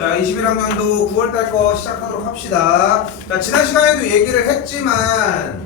자, 21학년도 9월달 거 시작하도록 합시다. 자, 지난 시간에도 얘기를 했지만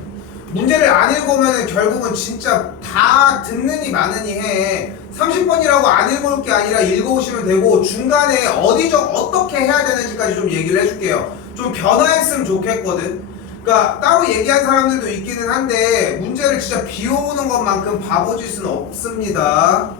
문제를 안 읽으면 결국은 진짜 다 듣느니 마느니 해. 30번이라고 안 읽을 게 아니라 읽어오시면 되고 중간에 어떻게 해야 되는지까지 좀 얘기를 해줄게요. 좀 변화했으면 좋겠거든. 그러니까 따로 얘기한 사람들도 있기는 한데 문제를 진짜 비워오는 것만큼 바보짓은 없습니다.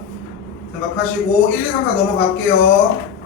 생각하시고 1, 2, 3, 4 넘어갈게요.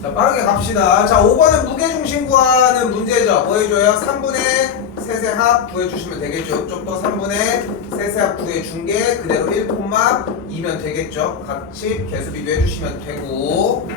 자, 빠르게 갑시다. 자, 5번은 무게중심 구하는 문제죠. 뭐 해줘요? 3분의 세세합 구해주시면 되겠죠. 이쪽도 3분의 세세합 구해준 게 그대로 1,2면 되겠죠. 같이 계수 비교해주시면 되고.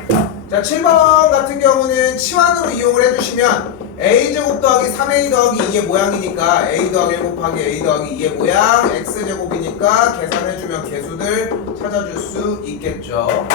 자, 7번 같은 경우는 치환으로 이용을 해주시면 a제곱 더하기 3a 더하기 2의 모양이니까 a 더하기 1 곱하기 a 더하기 2의 모양 x제곱이니까 계산해주면 계수들 찾아줄 수 있겠죠.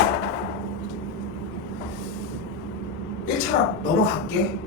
1차라 넘어갈게.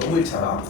너무 1차라.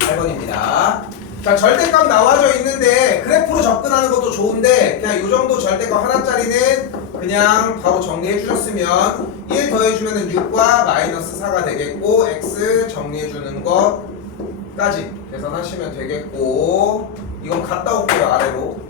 8번입니다. 자, 절대값 나와져 있는데 그래프로 접근하는 것도 좋은데 그냥 이 정도 절대값 하나짜리는 그냥 바로 정리해 주셨으면 1 더해주면 6과 마이너스 4가 되겠고 x 정리해주는 것까지 계산하시면 되겠고 이건 갔다 올게요. 아래로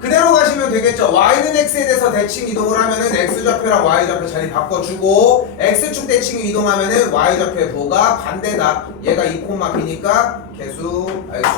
그대로 가시면 되겠죠. y는 x에 대해서 대칭 이동을 하면은 x좌표랑 y좌표 자리 바꿔주고 x축 대칭 이동하면은 y좌표의 부호가 반대다. 얘가 2,b니까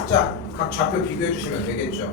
숫자 각 좌표 비교해 주시면 되겠죠.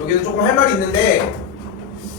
여기는 조금 할 말이 있는데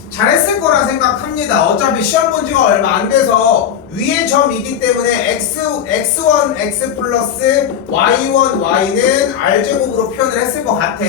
잘했을 거라 생각합니다. 어차피 시험 본 지가 얼마 안 돼서 위의 점이기 때문에 x1 x 플러스 y1 y는 r제곱으로 표현을 했을 것 같아.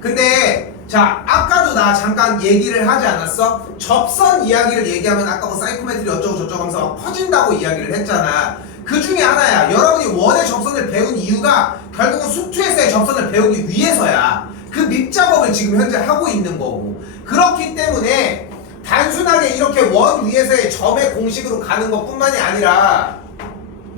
근데 자, 아까도 나 잠깐 얘기를 하지 않았어? 접선 이야기를 얘기하면 아까 뭐 사이코메트리 어쩌고 저쩌고 하면서 막 퍼진다고 이야기를 했잖아. 그 중에 하나야. 여러분이 원의 접선을 배운 이유가 결국은 수투에서의 접선을 배우기 위해서야. 그 밑작업을 지금 현재 하고 있는 거고. 그렇기 때문에 단순하게 이렇게 원 위에서의 점의 공식으로 가는 것 뿐만이 아니라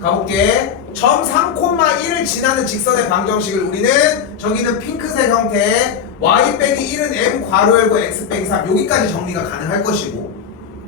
가볼게. 점 3,1을 지나는 직선의 방정식을 우리는 저기는 핑크색 형태 y 빼기 1은 m 괄호 열고 x 빼기 3 여기까지 정리가 가능할 것이고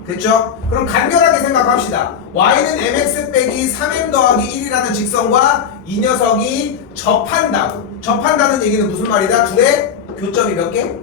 됐죠? 그럼 간결하게 생각합시다. y는 mx 빼기 3m 더하기 1이라는 직선과 이 녀석이 접한다는 얘기는 무슨 말이다? 둘의 교점이 몇 개?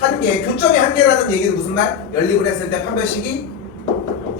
한 개. 교점이 한 개라는 얘기는 무슨 말? 연립을 했을 때 판별식이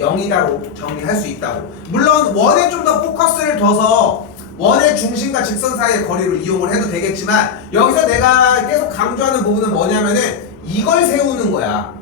0이라고 정리할 수 있다고. 물론 원에 좀 더 포커스를 둬서 원의 중심과 직선 사이의 거리를 이용을 해도 되겠지만 여기서 내가 계속 강조하는 부분은 뭐냐면은 이걸 세우는 거야.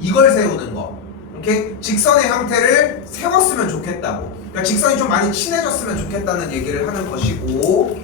이걸 세우는 거. 오케이? 직선의 형태를 세웠으면 좋겠다고. 그러니까 직선이 좀 많이 친해졌으면 좋겠다는 얘기를 하는 것이고.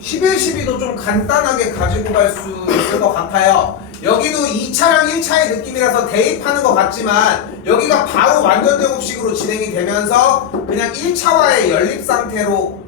(11, 12도) 좀 간단하게 가지고 갈 수 있을 것 같아요. 여기도 2차랑 1차의 느낌이라서 대입하는 것 같지만 여기가 바로 완전 제곱식으로 진행이 되면서 그냥 1차와의 연립 상태로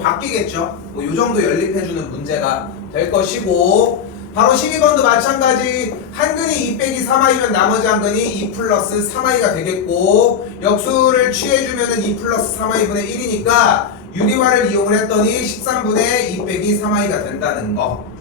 바뀌겠죠. 뭐 요 정도 연립해주는 문제가 될 것이고 바로 12번도 마찬가지. 한 근이 2 빼기 3i면 나머지 한 근이 2 플러스 3i가 되겠고 역수를 취해주면은 2 플러스 3i분의 1이니까 유리화를 이용을 했더니 13분의 2 빼기 3i가 된다는 거.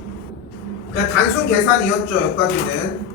그냥 단순 계산이었죠. 여기까지는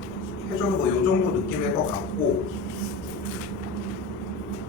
해줘도 뭐 요정도 느낌일 것 같고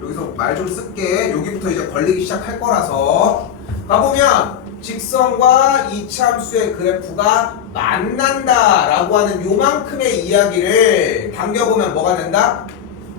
여기서 말 좀 쓸게. 여기부터 이제 걸리기 시작할 거라서 가보면 직선과 이차함수의 그래프가 만난다 라고 하는 요만큼의 이야기를 당겨보면 뭐가 된다?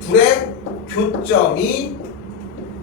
둘의 교점이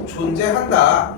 존재한다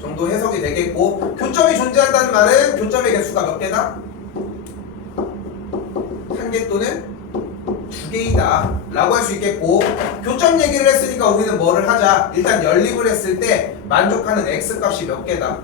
정도 해석이 되겠고 교점이 존재한다는 말은 교점의 개수가 몇 개다? 한 개 또는 두 개이다 라고 할 수 있겠고 교점 얘기를 했으니까 우리는 뭐를 하자? 일단 연립을 했을 때 만족하는 x값이 몇 개다?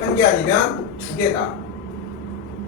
한 개 아니면 두 개다.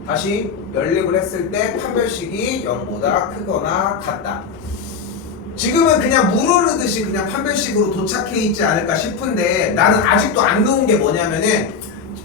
다시 연립을 했을 때 판별식이 0보다 크거나 같다. 지금은 그냥 물 흐르듯이 그냥 판별식으로 도착해 있지 않을까 싶은데 나는 아직도 안 넣은 게 뭐냐면은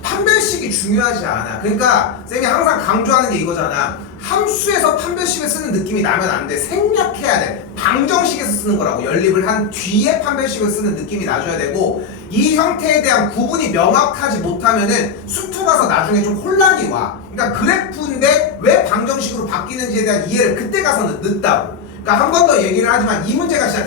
판별식이 중요하지 않아. 그러니까 쌤이 항상 강조하는 게 이거잖아. 함수에서 판별식을 쓰는 느낌이 나면 안 돼. 생략해야 돼. 방정식에서 쓰는 거라고. 연립을 한 뒤에 판별식을 쓰는 느낌이 나줘야 되고, 이 형태에 대한 구분이 명확하지 못하면은 수투 가서 나중에 좀 혼란이 와. 그러니까 그래프인데 왜 방정식으로 바뀌는지에 대한 이해를 그때 가서는 늦다고. 그러니까 한 번 더 얘기를 하지만 이 문제가 진짜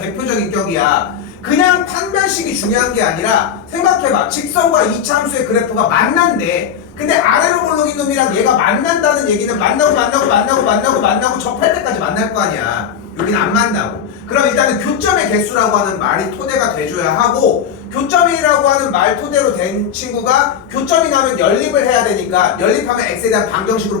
대표적인 격이야. 그냥 판별식이 중요한 게 아니라 생각해봐. 직선과 이차함수의 그래프가 만난대. 근데 아래로 볼록인 놈이랑 얘가 만난다는 얘기는 만나고 접할 때까지 만날 거 아니야. 여기는 안 만나고. 그럼 일단은 교점의 개수라고 하는 말이 토대가 돼줘야 하고, 교점이라고 하는 말 토대로 된 친구가 교점이 나면 연립을 해야 되니까 연립하면 x에 대한 방정식으로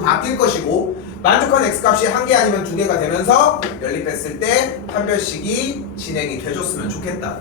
바뀔 것이고, 만족한 x값이 한 개 아니면 두 개가 되면서 연립했을 때 판별식이 진행이 돼줬으면 좋겠다.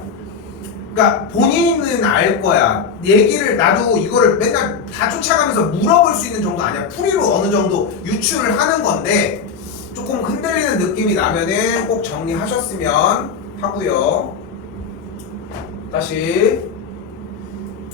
그러니까 본인은 알 거야. 얘기를 나도 이거를 맨날 다 쫓아가면서 물어볼 수 있는 정도 아니야. 풀이로 어느 정도 유추를 하는 건데 조금 흔들리는 느낌이 나면은 꼭 정리하셨으면 하고요. 다시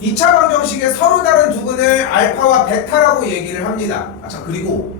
2차 방정식의 서로 다른 두근을 알파와 베타라고 얘기를 합니다. 자, 그리고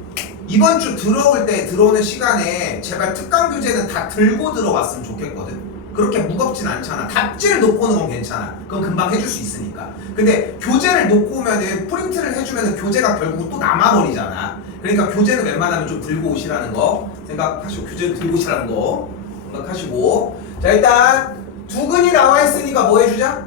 이번 주 들어오는 시간에 제발 특강 교재는 다 들고 들어왔으면 좋겠거든. 그렇게 무겁진 않잖아. 답지를 놓고 오는 건 괜찮아. 그건 금방 해줄 수 있으니까. 근데 교재를 놓고 오면은 프린트를 해주면은 교재가 결국 또 남아버리잖아. 그러니까 교재는 웬만하면 좀 들고 오시라는 거 생각하시고, 교재를 들고 오시라는 거 생각하시고. 자, 일단 두근이 나와 있으니까 뭐 해주자?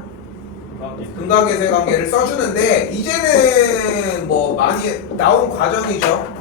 근각의 관계를 써주는데 이제는 뭐 많이 나온 과정이죠.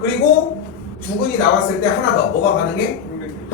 그리고 두근이 나왔을 때 하나 더 뭐가 가능해?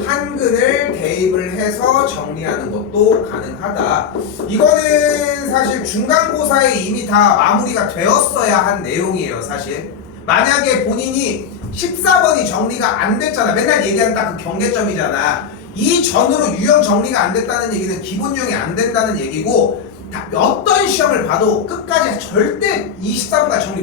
한근을 대입을 해서 정리하는 것도 가능하다. 이거는 사실 중간고사에 이미 다 마무리가 되었어야 한 내용이에요. 사실 만약에 본인이 14번이 정리가 안 됐잖아. 맨날 얘기하는 딱 그 경계점이잖아. 이 전으로 유형 정리가 안 됐다는 얘기는 기본 유형이 안 된다는 얘기고, 어떤 시험을 봐도 끝까지 절대 24번까지 정리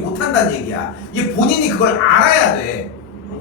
못한다는 얘기야. 이게 본인이 그걸 알아야 돼.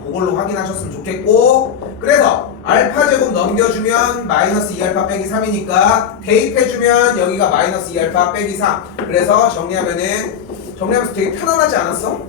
그걸로 확인하셨으면 좋겠고, 그래서 알파 제곱 넘겨주면 마이너스 2알파 빼기 3이니까 대입해주면 여기가 마이너스 2알파 빼기 3. 그래서 정리하면서 되게 편안하지 않았어?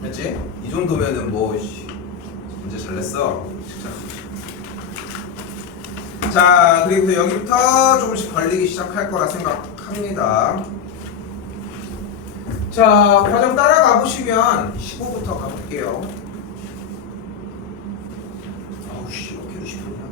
그렇지? 이 정도면은 뭐 문제 잘 냈어. 자, 그리고 여기부터 조금씩 걸리기 시작할 거라 생각합니다. 자, 과정 따라가 보시면 15부터 가볼게요. 아우씨, 이렇게 해도 10분이야.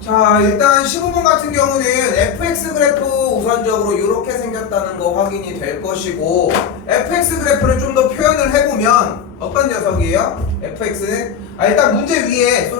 자, 일단 15번 같은 경우는 fx 그래프 우선적으로 이렇게 생겼다는 거 확인이 될 것이고, fx 그래프를 좀 더 표현을 해보면 어떤 녀석이에요? fx는 일단 문제 위에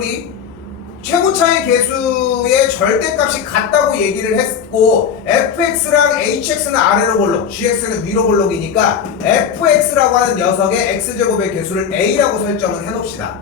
최고차의 개수의 절대값이 같다고 얘기를 했고, fx랑 hx는 아래로 볼록, gx는 위로 볼록이니까 fx라고 하는 녀석의 x제곱의 개수를 a라고 설정을 해놓읍시다.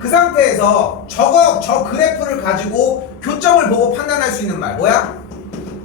그 상태에서 저 그래프를 가지고 교점을 보고 판단할 수 있는 말 뭐야?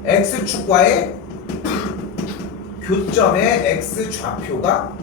x축과의 교점의 x좌표가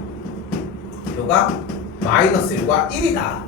마이너스 1과 1이다.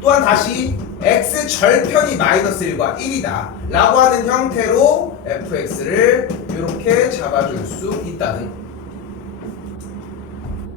또한 다시 x절편이 마이너스 1과 1이다 라고 하는 형태로 fx를 이렇게 잡아줄 수 있다는,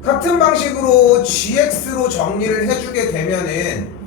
같은 방식으로 gx로 정리를 해주게 되면은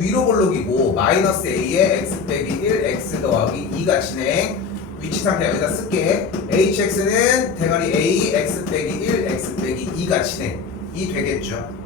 위로 볼록이고 마이너스 a에 x 빼기 1 x 더하기 2가 진행. 위치 상태 여기다 쓸게. hx는 대가리 a x 빼기 1 x 빼기 2가 진행이 되겠죠.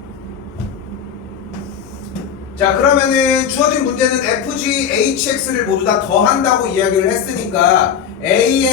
자, 그러면은 주어진 문제는 fg, hx를 모두 다 더한다고 이야기를 했으니까 a의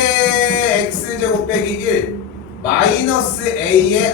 x제곱 빼기 1 마이너스 a의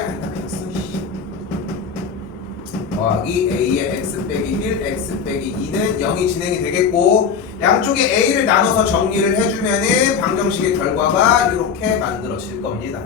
더하기 a의 x 빼기 1 x 빼기 2는 0이 진행이 되겠고, 양쪽에 a를 나눠서 정리를 해주면은 방정식의 결과가 이렇게 만들어질 겁니다.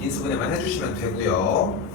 인수분해만 해주시면 되고요.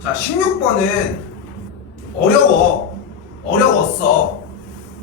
자, 16번은 어려웠어.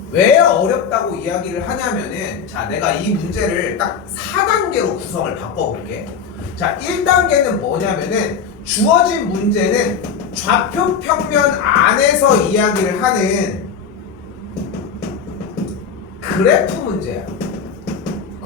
왜 어렵다고 이야기를 하냐면은, 자, 내가 이 문제를 딱 4단계로 구성을 바꿔볼게. 자, 1단계는 뭐냐면은, 주어진 문제는 좌표 평면 안에서 이야기를 하는 그래프 문제야.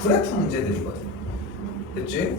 그래프 문제들이거든. 됐지?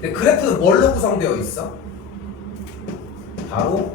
근데 그래프는 뭘로 구성되어 있어? 바로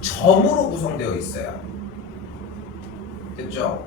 점으로 구성되어 있어요. 됐죠?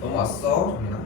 넘어왔어, 정민아?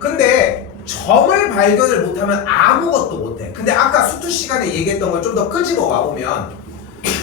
근데 점을 발견을 못하면 아무것도 못해. 근데 아까 수투 시간에 얘기했던 걸 좀 더 끄집어 와보면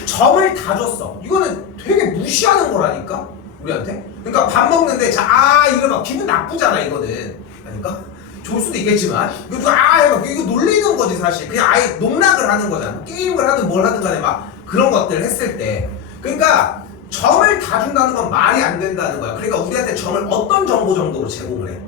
점을 다 줬어. 이거는 되게 무시하는 거라니까? 우리한테? 그러니까 밥 먹는데 이거 막 기분 나쁘잖아, 이거는. 그러니까 좋을 수도 있겠지만 이거 해봐. 이거 놀리는 거지 사실. 그냥 아예 농락을 하는 거잖아. 게임을 하든 뭘 하든 간에 막 그런 것들을 했을 때. 그러니까 점을 다 준다는 건 말이 안 된다는 거야. 그러니까 우리한테 점을 어떤 정보 정도로 제공을 해?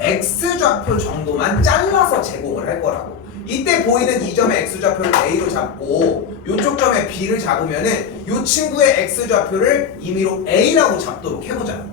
X좌표 정도만 잘라서 제공을 할 거라고. 이때 보이는 이 점의 X좌표를 A로 잡고 요쪽 점에 B를 잡으면은 요 친구의 X좌표를 임의로 A라고 잡도록 해보자.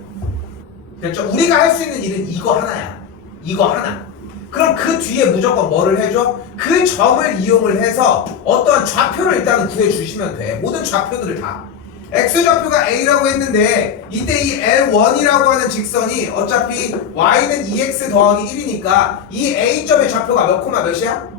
됐죠? 우리가 할 수 있는 일은 이거 하나야. 이거 하나. 그럼 그 뒤에 무조건 뭐를 해줘? 그 점을 이용을 해서 어떠한 좌표를 일단은 구해주시면 돼. 모든 좌표들을 다. X좌표가 A라고 했는데 이때 이 L1이라고 하는 직선이 어차피 Y는 2X 더하기 1이니까 이 A점의 좌표가 몇 콤마 몇이야?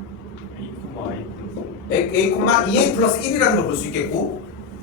A, 2A 플러스 1이라는 걸 볼 수 있겠고.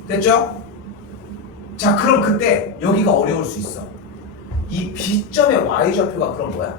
됐죠? 자, 그럼 그때 여기가 어려울 수 있어. 이 B점의 Y좌표가 그런 거야?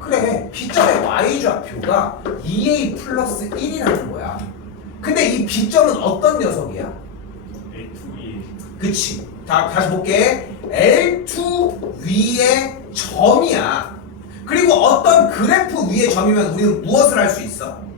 그래, B점의 Y좌표가 2A 플러스 1이라는 거야. 근데 이 B점은 어떤 녀석이야? 그치. 다시 볼게. L2 위에 점이야. 그리고 어떤 그래프 위에 점이면 우리는 무엇을 할 수 있어?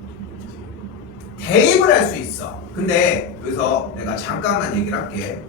대입을 할 수 있어. 근데 여기서 내가 잠깐만 얘기를 할게.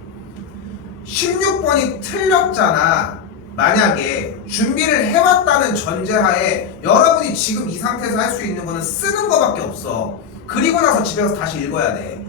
16번이 틀렸잖아. 만약에 준비를 해왔다는 전제하에 여러분이 지금 이 상태에서 할 수 있는 거는 쓰는 거밖에 없어. 그리고 나서 집에 가서 다시 읽어야 돼.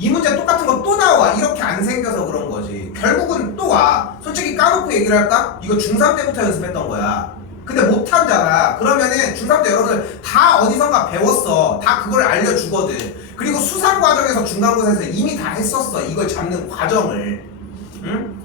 이 문제 똑같은 거 또 나와. 이렇게 안 생겨서 그런 거지. 결국은 또 와. 솔직히 까놓고 얘기를 할까? 이거 중3 때부터 연습했던 거야. 근데 못하잖아. 그러면은 중3 때 여러분들 다 어디선가 배웠어. 다 그걸 알려주거든. 그리고 수상 과정에서 중간고사에서 이미 다 했었어. 이걸 잡는 과정을. 응?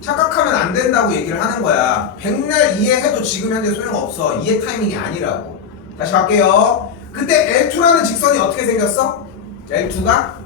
착각하면 안 된다고 얘기를 하는 거야. 백날 이해해도 지금 현재 소용없어. 이해 타이밍이 아니라고. 다시 갈게요. 그때 L2라는 직선이 어떻게 생겼어? L2가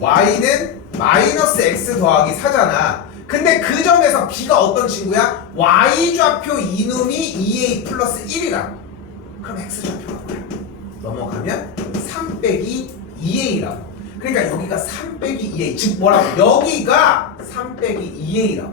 Y는 마이너스 X 더하기 4잖아. 근데 그 점에서 B가 어떤 친구야? Y좌표 이놈이 2A 플러스 1이라고. 그럼 X좌표가 뭐야? 넘어가면 3 빼기 2A라고. 그러니까 여기가 3 빼기 2A. 즉 뭐라고? 여기가 3 빼기 2A라고.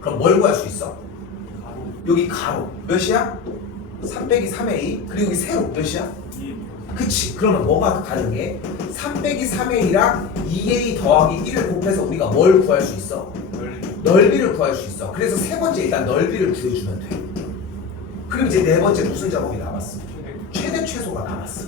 그럼 뭘 구할 수 있어? 여기 가로 몇이야? 3 빼기 3A. 그리고 여기 세로 몇이야? 그치. 그러면 뭐가 다르게? 3 빼기 3A랑 2A 더하기 1을 곱해서 우리가 뭘 구할 수 있어? 넓이를 구할 수 있어. 그래서 세 번째 일단 넓이를 구해주면 돼. 그럼 이제 네 번째 무슨 작업이 남았어? 최대 최소가 남았어.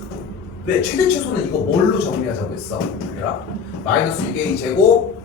왜? 최대 최소는 이거 뭘로 정리하자고 했어? 얘들아? 마이너스 6A 제곱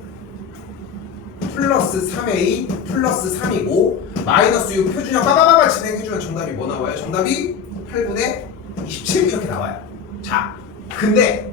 플러스 3A 플러스 3이고 마이너스 6 표준형 빠바바바 진행해주면 정답이 뭐 나와요? 정답이 8분의 27 이렇게 나와요. 자, 근데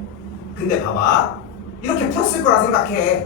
봐봐. 이렇게 풀었을 거라 생각해.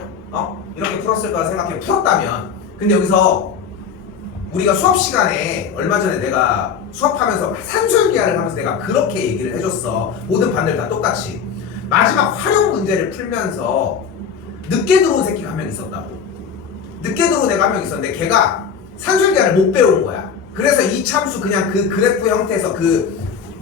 이렇게 풀었을 거라 생각해. 풀었다면. 근데 여기서 우리가 수업 시간에 얼마 전에 내가 수업하면서 산술기하를 하면서 내가 그렇게 얘기를 해줬어. 모든 반들 다 똑같이. 마지막 활용 문제를 풀면서 늦게 들어온 새끼가 한 명 있었다고. 늦게 들어온 애가 한 명 있었는데 걔가 산술기하를 못 배운 거야. 그래서 이 참수 그냥 그 그래프 형태에서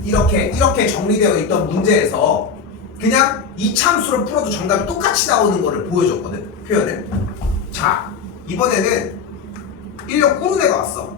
이렇게 정리되어 있던 문제에서 그냥 이 참수를 풀어도 정답이 똑같이 나오는 거를 보여줬거든. 표현을. 자, 이번에는 1년 꾸는 애가 왔어.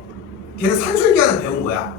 걔는 산술기하는 배운 거야.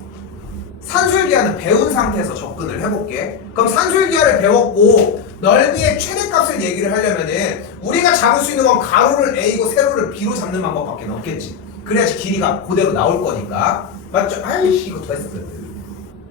산술기하는 배운 상태에서 접근을 해볼게. 그럼 산술기하를 배웠고 넓이의 최대값을 얘기를 하려면은 우리가 잡을 수 있는 건 가로를 A고 세로를 B로 잡는 방법밖에 없겠지. 그래야지 길이가 그대로 나올 거니까. 맞죠? 아이씨 이거 더 했었어요.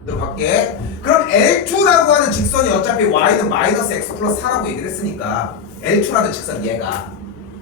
들어갈게. 그럼 L2라고 하는 직선이 어차피 Y는 마이너스 X 플러스 4라고 얘기를 했으니까 L2라는 직선 얘가.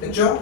됐죠?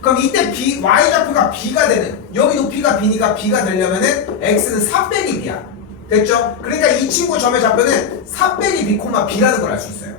그럼 이때 Y좌표가 B가 되는, 여기 높이가 B니까 B가 되려면은 X는 4 빼기 B야. 됐죠? 그러니까 이 친구 점의 좌표는 4 빼기 b, b라는 걸 알 수 있어요.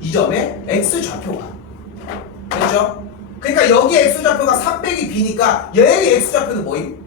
이 점의 x 좌표가. 됐죠? 그러니까 여기 x 좌표가 4 빼기 b니까 얘의 x 좌표는 뭐임?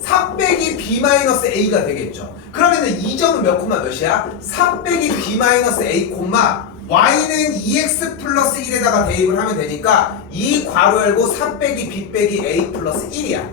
4 빼기 b 마이너스 a가 되겠죠. 그러면은 이 점은 몇 콤마 몇이야? 4 빼기 b 마이너스 a 콤마 y는 2x 플러스 1에다가 대입을 하면 되니까 이 괄호 열고 4 빼기 b 빼기 a 플러스 1이야.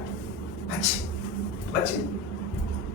맞지? 맞지?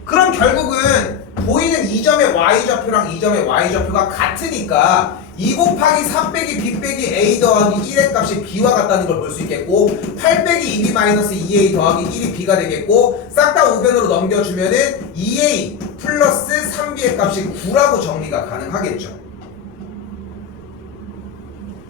그럼 결국은 보이는 이 점의 y좌표랑 이 점의 y좌표가 같으니까 2 곱하기 4 빼기 b 빼기 a 더하기 1의 값이 b와 같다는 걸 볼 수 있겠고 8 빼기 2b 마이너스 2a 더하기 1이 b가 되겠고 싹 다 우변으로 넘겨주면은 2a 플러스 3b의 값이 9라고 정리가 가능하겠죠.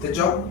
됐죠?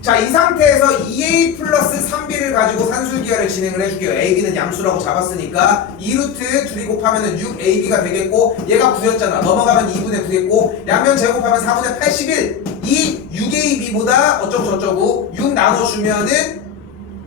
자, 이 상태에서 2a 플러스 3b를 가지고 산술기하를 진행을 해줄게요. ab는 양수라고 잡았으니까 2루트 둘이 곱하면 6ab가 되겠고 얘가 9였잖아. 넘어가면 2분의 9겠고 양면 제곱하면 4분의 81. 이 6ab보다 어쩌고 저쩌고 6 나눠주면은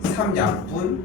3양분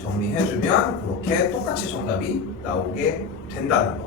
정리해주면 그렇게 똑같이 정답이 나오게 된다는 거.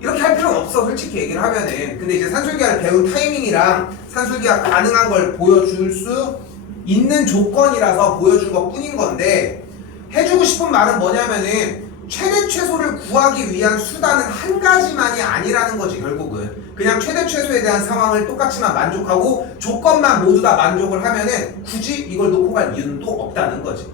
이렇게 할 필요는 없어, 솔직히 얘기를 하면은. 근데 이제 산술기하를 배운 타이밍이랑 산술기하 가능한 걸 보여줄 수 있는 조건이라서 보여준 것 뿐인 건데, 해주고 싶은 말은 뭐냐면은 최대 최소를 구하기 위한 수단은 한 가지만이 아니라는 거지. 결국은 그냥 최대 최소에 대한 상황을 똑같이만 만족하고 조건만 모두 다 만족을 하면은 굳이 이걸 놓고 갈 이유는 또 없다는 거지.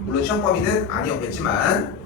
물론 시험 범위는 아니었겠지만.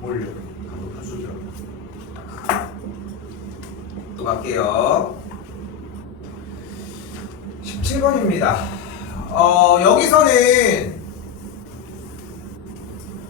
뭘요? 방금 한수죠. 또 갈게요. 17번입니다. 여기서는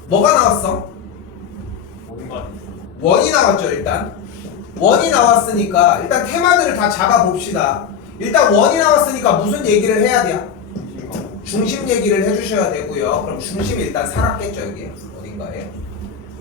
뭐가 나왔어? 원이 나왔죠. 일단 원이 나왔으니까 일단 테마들을 다 잡아봅시다. 일단 원이 나왔으니까 무슨 얘기를 해야 돼요? 중심 얘기를 해주셔야 되고요. 그럼 중심이 일단 살았겠죠. 여기 어딘가에.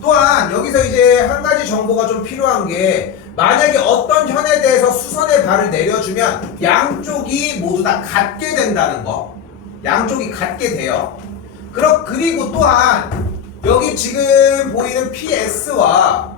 또한 여기서 이제 한 가지 정보가 좀 필요한 게, 만약에 어떤 현에 대해서 수선의 발을 내려주면 양쪽이 모두 다 같게 된다는 거. 양쪽이 같게 돼요. 그리고 또한 여기 지금 보이는 PS와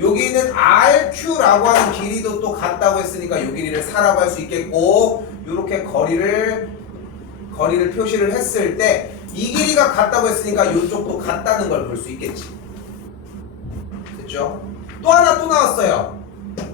여기 있는 RQ라고 하는 길이도 또 같다고 했으니까 이 길이를 4라고 할 수 있겠고, 이렇게 거리를 표시를 했을 때 이 길이가 같다고 했으니까 이쪽도 같다는 걸 볼 수 있겠지. 됐죠? 또 하나 또 나왔어요.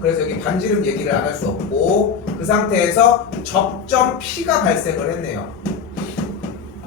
그래서 여기 반지름 얘기를 안 할 수 없고, 그 상태에서 접점 P가 발생을 했네요.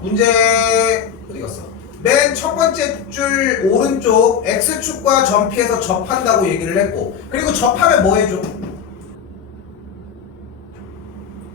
문제 어디 갔어? 맨 첫 번째 줄 오른쪽 X축과 점 P에서 접한다고 얘기를 했고, 그리고 접하면 뭐 해줘?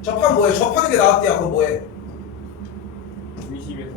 접하면 뭐해? 접하는 게 나왔대요. 그럼 뭐해?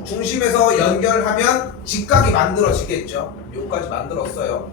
중심에서 연결하면 직각이 만들어지겠죠. 여기까지 만들었어요.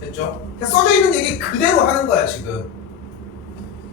됐죠? 써져 있는 얘기 그대로 하는 거야 지금.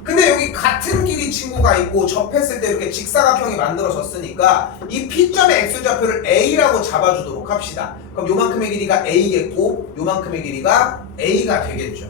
근데 여기 같은 길이 친구가 있고 접했을 때 이렇게 직사각형이 만들어졌으니까 이 P점의 X좌표를 A라고 잡아주도록 합시다. 그럼 요만큼의 길이가 A겠고 요만큼의 길이가 A가 되겠죠.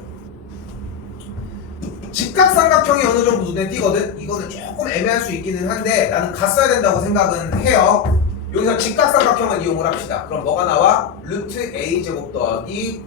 직각삼각형이 어느 정도 눈에 띄거든? 이거는 조금 애매할 수 있기는 한데 나는 갔어야 된다고 생각은 해요. 여기서 직각삼각형을 이용을 합시다. 그럼 뭐가 나와? 루트 A제곱 더하기,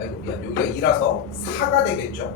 아이고 미안, 여기가 2라서 4가 되겠죠.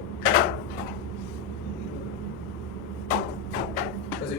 그래서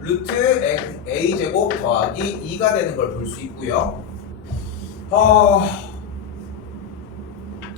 루트 A제곱 더하기 2가 되는 걸 볼 수 있고요.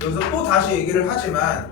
여기서 또 다시 얘기를 하지만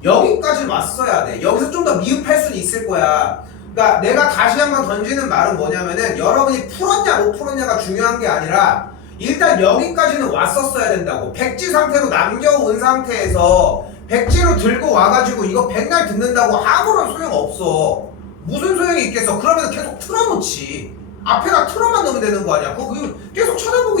여기까지 왔어야 돼. 여기서 좀 더 미흡할 수는 있을 거야. 그러니까 내가 다시 한번 던지는 말은 뭐냐면은, 여러분이 풀었냐 못 풀었냐가 중요한 게 아니라 일단 여기까지는 왔었어야 된다고. 백지 상태로 남겨온 상태에서 백지로 들고 와가지고 이거 백날 듣는다고 아무런 소용 없어. 무슨 소용이 있겠어? 그러면 계속 틀어놓지. 앞에다 틀어만 넣으면 되는 거 아니야. 그거 계속 쳐다보고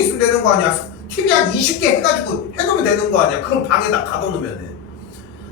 있으면 되는 거 아니야. TV 한 20개 해가지고 해놓으면 되는 거 아니야. 그럼 방에다 가둬놓으면은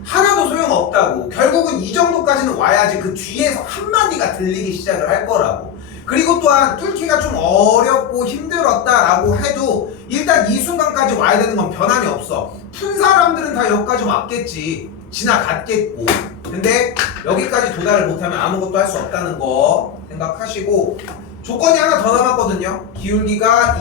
하나도 소용없다고. 결국은 이 정도까지는 와야지 그 뒤에서 한마디가 들리기 시작을 할 거라고. 그리고 또한 뚫기가 좀 어렵고 힘들었다라고 해도 일단 이 순간까지 와야 되는 건 변함이 없어. 푼 사람들은 다 여기까지 왔겠지. 지나갔겠고, 근데 여기까지 도달을 못하면 아무것도 할 수 없다는 거 생각하시고, 조건이 하나 더 남았거든요. 기울기가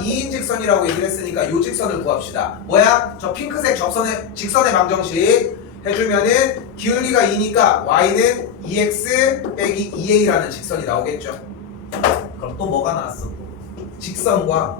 2인 직선이라고 얘기를 했으니까 이 직선을 구합시다. 뭐야? 저 핑크색 직선의 방정식 해주면은 기울기가 2니까 y는 2x 빼기 2a라는 직선이 나오겠죠. 그럼 또 뭐가 나왔어? 직선과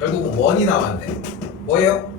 결국은 원이 나왔네. 뭐예요?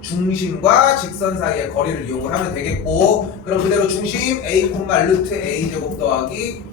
중심과 직선 사이의 거리를 이용을 하면 되겠고, 그럼 그대로 중심 a, 루트 a 제곱 더하기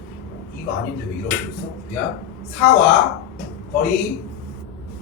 이거 아닌데 왜 이러고 있어? 야 4와 거리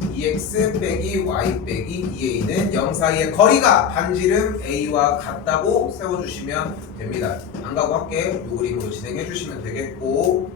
2x 빼기 y 빼기 2a는 0 사이의 거리가 반지름 a와 같다고 세워주시면 됩니다. 안 가고 할게. 요 그림으로 진행해 주시면 되겠고,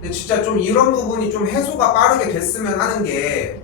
근데 진짜 좀 이런 부분이 좀 해소가 빠르게 됐으면 하는 게,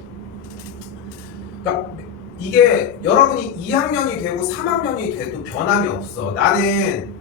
그러니까 이게 여러분이 2학년이 되고 3학년이 돼도 변함이 없어. 나는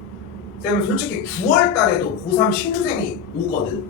쌤은 솔직히 9월 달에도 고3 신규생이 오거든.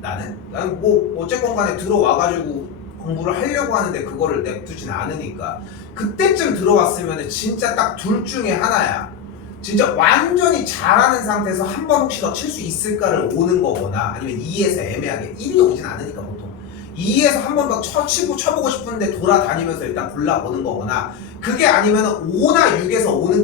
나는 뭐 어쨌건 간에 들어와가지고 공부를 하려고 하는데 그거를 냅두진 않으니까, 그때쯤 들어왔으면 진짜 딱 둘 중에 하나야. 진짜 완전히 잘하는 상태에서 한 번 혹시 더 칠 수 있을까를 오는 거거나, 아니면 2에서 애매하게 1이 오진 않으니까 보통 2에서 한 번 더 쳐보고 싶은데 돌아다니면서 일단 골라보는 거거나, 그게 아니면 5나 6에서 오는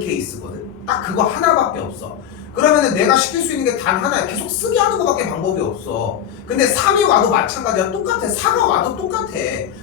케이스거든. 딱 그거 하나밖에 없어. 그러면은 내가 시킬 수 있는 게 단 하나야. 계속 쓰게 하는 거밖에 방법이 없어. 근데 3이 와도 마찬가지야. 똑같아. 4가 와도 똑같아.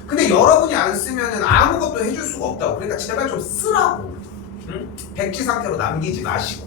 근데 여러분이 안 쓰면은 아무것도 해줄 수가 없다고. 그러니까 제발 좀 쓰라고. 응? 백지 상태로 남기지 마시고.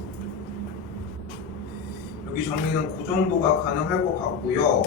여기 정리는 그 정도가 가능할 것 같고요.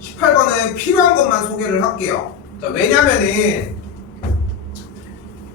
18번은 필요한 것만 소개를 할게요. 자, 왜냐면은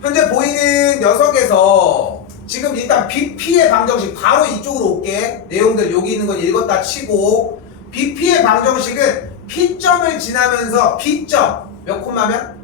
현재 보이는 녀석에서 지금 일단 BP의 방정식, 바로 이쪽으로 올게. 내용들 여기 있는 건 읽었다 치고, BP의 방정식은 P점을 지나면서 B점 몇 콤마면?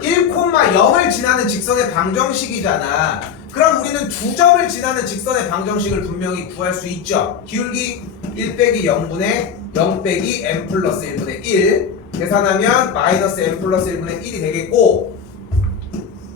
1,0을 지나는 직선의 방정식이잖아. 그럼 우리는 2점을 지나는 직선의 방정식을 분명히 구할 수 있죠. 기울기 1 빼기 0분의 0 빼기 m 플러스 1분의 1 계산하면 마이너스 m 플러스 1분의 1이 되겠고,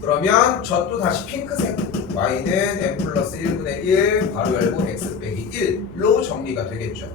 그러면 저 또 다시 핑크색 y는 m 플러스 1분의 1 괄호 열고 x 빼기 1로 정리가 되겠죠.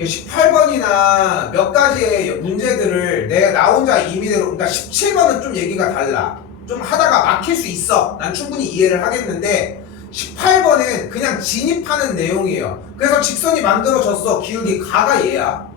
18번이나 몇 가지의 문제들을 내가 나 혼자 임의대로, 그러니까 17번은 좀 얘기가 달라. 좀 하다가 막힐 수 있어. 난 충분히 이해를 하겠는데 18번은 그냥 진입하는 내용이에요. 그래서 직선이 만들어졌어. 기울기 가가 얘야.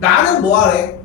나는 뭐 하래?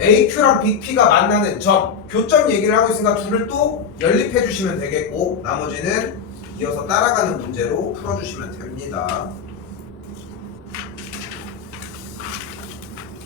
AQ랑 BP가 만나는 점, 교점 얘기를 하고 있으니까 둘을 또 연립해 주시면 되겠고, 나머지는 이어서 따라가는 문제로 풀어주시면 됩니다.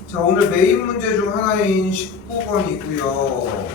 자, 오늘 메인 문제 중 하나인 19번이고요.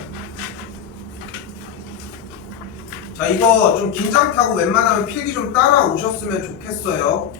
자, 이거 좀 긴장 타고 웬만하면 필기 좀 따라오셨으면 좋겠어요.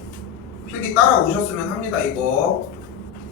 필기 따라오셨으면 합니다. 이거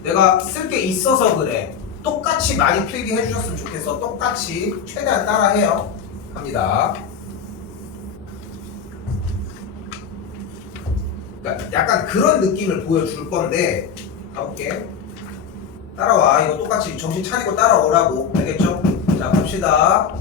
내가 쓸 게 있어서 그래. 똑같이 많이 필기 해주셨으면 좋겠어. 똑같이 최대한 따라해요. 합니다. 그러니까 약간 그런 느낌을 보여줄 건데, 가볼게. 따라와. 이거 똑같이 정신 차리고 따라오라고. 알겠죠? 자, 봅시다.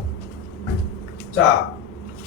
자,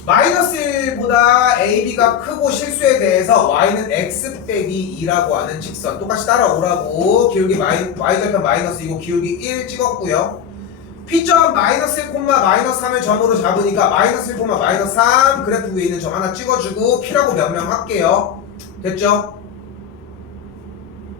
마이너스 1보다 AB가 크고 실수에 대해서 Y는 X 빼기 2라고 하는 직선 똑같이 따라오라고. 기울기 Y절편 마이너스 2고 기울기 1 찍었고요. P점 마이너스 1, 마이너스 3을 점으로 잡으니까 마이너스 1, 마이너스 3 그래프 위에 있는 점 하나 찍어주고 P라고 명명할게요. 됐죠?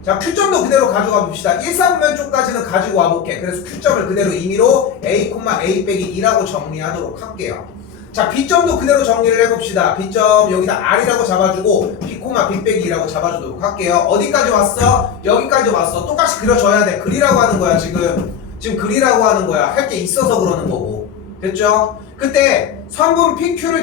자, Q점도 그대로 가져가 봅시다. 1, 3면 쪽까지는 가지고 와볼게. 그래서 Q점을 그대로 임의로 A, A 빼기 2라고 정리하도록 할게요. 자, B점도 그대로 정리를 해봅시다. B점 여기다 R이라고 잡아주고 B, B 빼기 2라고 잡아주도록 할게요. 어디까지 왔어? 여기까지 왔어. 똑같이 그려줘야 돼. 그리라고 하는 거야. 지금 그리라고 하는 거야. 할 게 있어서 그러는 거고. 됐죠? 그때 선분 PQ를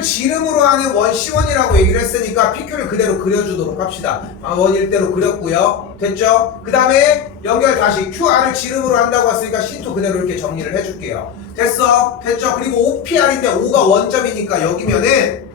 지름으로 하는 원 C1이라고 얘기를 했으니까 PQ를 그대로 그려주도록 합시다. 원 1대로 그렸고요. 됐죠? 그 다음에 연결 다시 QR을 지름으로 한다고 했으니까 C2 그대로 이렇게 정리를 해줄게요. 됐어? 됐죠? 그리고 OPR인데 5가 원점이니까 여기면은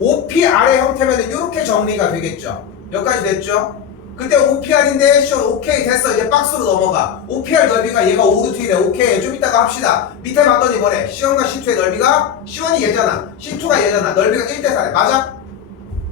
OPR의 형태면은 이렇게 정리가 되겠죠? 여기까지 됐죠? 그때 OPR인데 시원 오케이 됐어. 이제 박스로 넘어가. OPR 넓이가 얘가 5루트 1에 오케이. 좀 이따가 합시다. 밑에 봤더니 뭐래? C1과 C2의 넓이가 C1이 얘잖아. C2가 얘잖아. 넓이가 1대 4래. 맞아?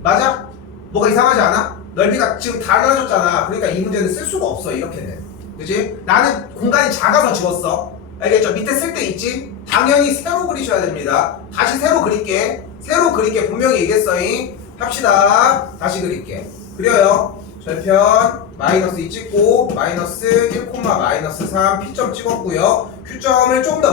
맞아? 뭐가 이상하지 않아? 넓이가 지금 달라졌잖아. 그러니까 이 문제는 쓸 수가 없어. 이렇게는. 그치? 나는 공간이 작아서 지웠어. 알겠죠? 밑에 쓸 때 있지? 당연히 세로 그리셔야 됩니다. 다시 세로 그릴게. 세로 그릴게. 분명히 얘기했어잉. 합시다. 다시 그릴게. 그려요. 절편 마이너스 2 찍고 마이너스 1, 마이너스 3 P점 찍었고요. Q점을 좀 더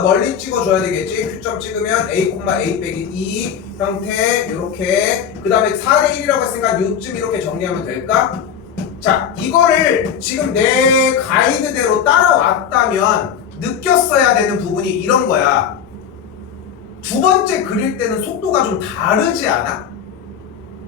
멀리 찍어줘야 되겠지. Q점 찍으면 A, A 빼기 2 형태 요렇게 그 다음에 4대 1이라고 했으니까 요쯤 이렇게 정리하면 될까? 자, 이거를 지금 내 가이드대로 따라왔다면 느꼈어야 되는 부분이 이런 거야. 두 번째 그릴 때는 속도가 좀 다르지 않아?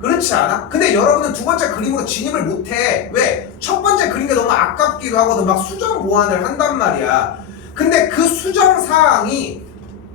그렇지 않아? 근데 여러분은 두 번째 그림으로 진입을 못해. 왜? 첫 번째 그린 게 너무 아깝기도 하거든. 막 수정 보완을 한단 말이야. 근데 그 수정 사항이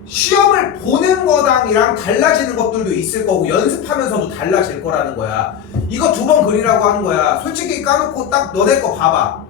시험을 보는 거당이랑 달라지는 것들도 있을 거고 연습하면서도 달라질 거라는 거야. 이거 두 번 그리라고 하는 거야. 솔직히 까놓고 딱 너네 거 봐봐.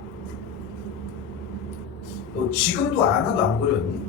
너 지금도 안 하도 안 그렸니?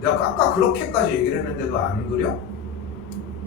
내가 아까 그렇게까지 얘기를 했는데도 안 그려?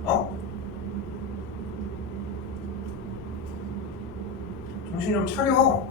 어? 정신 좀 차려.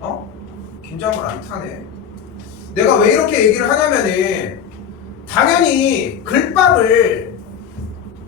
어? 긴장을 안 타네. 내가 왜 이렇게 얘기를 하냐면은 당연히 글밥을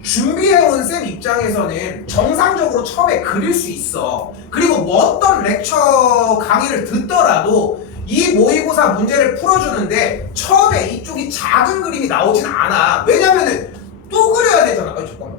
준비해온 쌤 입장에서는 정상적으로 처음에 그릴 수 있어. 그리고 뭐 어떤 렉처 강의를 듣더라도 이 모의고사 문제를 풀어주는데 처음에 이쪽이 작은 그림이 나오진 않아. 왜냐면은 또 그려야 되잖아. 잠깐만.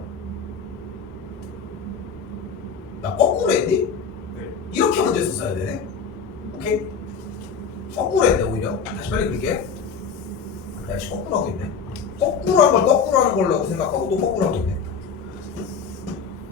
나 거꾸로 했니? 이렇게 문제 썼어야 되네? 오케이? 거꾸로 했네 오히려. 다시 빨리 그릴게. 야, 씨, 거꾸로 하고 있네. 거꾸로 한 걸 거꾸로 하는 걸로 생각하고 또 거꾸로 하고 있네.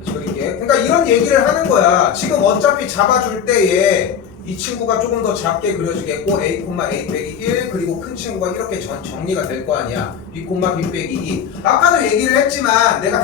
다시 그릴게. 그러니까 이런 얘기를 하는 거야. 지금 어차피 잡아줄 때에 이 친구가 조금 더 작게 그려지겠고 A, A 빼기 1 그리고 큰 친구가 이렇게 정리가 될 거 아니야. B, B 빼기 2. 아까도 얘기를 했지만 내가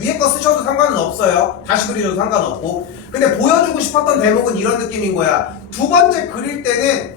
위에 거 쓰셔도 상관은 없어요. 다시 그리셔도 상관없고. 근데 보여주고 싶었던 대목은 이런 느낌인 거야. 두 번째 그릴 때는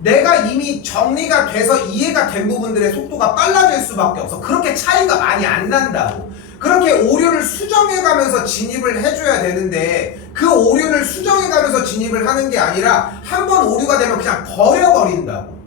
내가 이미 정리가 돼서 이해가 된 부분들의 속도가 빨라질 수밖에 없어. 그렇게 차이가 많이 안 난다고. 그렇게 오류를 수정해가면서 진입을 해줘야 되는데 그 오류를 수정해가면서 진입을 하는 게 아니라 한 번 오류가 되면 그냥 버려버린다고.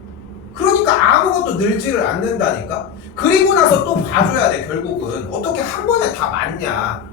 그러니까 아무것도 늘지를 않는다니까. 그리고 나서 또 봐줘야 돼. 결국은 어떻게 한 번에 다 맞냐.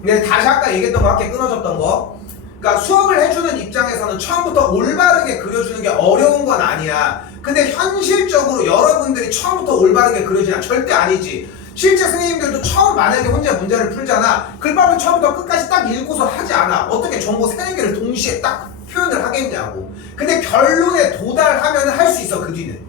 근데 다시 아까 얘기했던 거 함께 끊어졌던 거. 그러니까 수업을 해주는 입장에서는 처음부터 올바르게 그려주는 게 어려운 건 아니야. 근데 현실적으로 여러분들이 처음부터 올바르게 그려지냐? 절대 아니지. 실제 선생님들도 처음 만약에 혼자 문제를 풀잖아. 글밥을 처음부터 끝까지 딱 읽고서 하지 않아. 어떻게 정보 3-4개를 동시에 딱 표현을 하겠냐고. 근데 결론에 도달하면 할 수 있어. 그 뒤는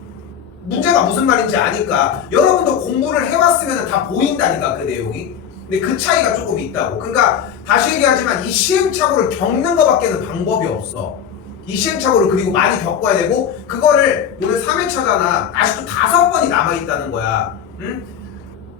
문제가 무슨 말인지 아니까. 여러분도 공부를 해왔으면 다 보인다니까 그 내용이. 근데 그 차이가 조금 있다고. 그러니까 다시 얘기하지만 이 시행착오를 겪는 것밖에는 방법이 없어. 이 시행착오를 그리고 많이 겪어야 되고 그거를 오늘 3회차잖아. 아직도 5번이 남아있다는 거야. 응?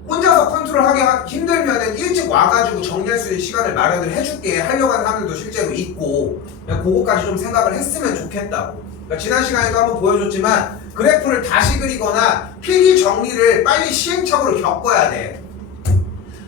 혼자서 컨트롤하기 힘들면은 일찍 와가지고 정리할 수 있는 시간을 마련을 해줄게 하려고 하는 사람들도 실제로 있고 그냥 그거까지 좀 생각을 했으면 좋겠다고. 그러니까 지난 시간에도 한번 보여줬지만 그래프를 다시 그리거나 필기 정리를 빨리 시행착오를 겪어야 돼.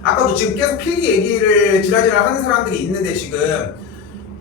아까도 지금 계속 필기 얘기를 지랄지랄 하는 사람들이 있는데 지금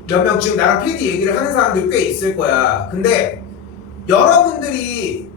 몇 명 지금 나랑 필기 얘기를 하는 사람들 꽤 있을 거야. 근데 여러분들이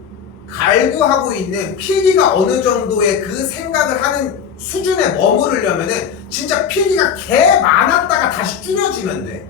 갈구하고 있는 필기가 어느 정도의 그 생각을 하는 수준에 머무르려면은 진짜 필기가 개 많았다가 다시 줄여지면 돼.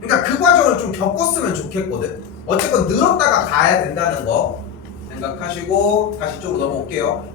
그러니까 그 과정을 좀 겪었으면 좋겠거든. 어쨌건 늘었다가 가야 된다는 거 생각하시고 다시 쪽으로 넘어올게요.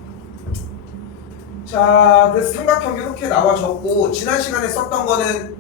자, 그래서 삼각형 이렇게 나와졌고 지난 시간에 썼던 거는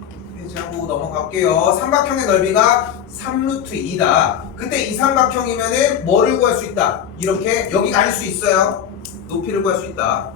하고 넘어갈게요. 삼각형의 넓이가 3루트 2다. 그때 이 삼각형이면은 뭐를 구할 수 있다? 이렇게 여기가 아닐 수 있어요. 높이를 구할 수 있다.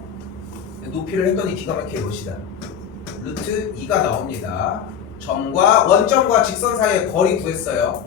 높이를 했더니 기가 막히게 것이다. 루트 2가 나옵니다. 점과 원점과 직선 사이의 거리 구했어요.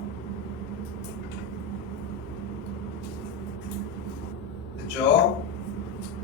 됐죠?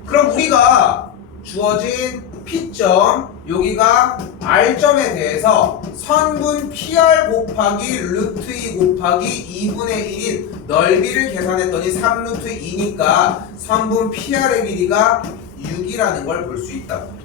그럼 우리가 주어진 P점 여기가 R점에 대해서 선분 PR 곱하기 루트 2 곱하기 2분의 1인 넓이를 계산했더니 3루트 2니까 선분 PR의 길이가 6이라는 걸 볼 수 있다고.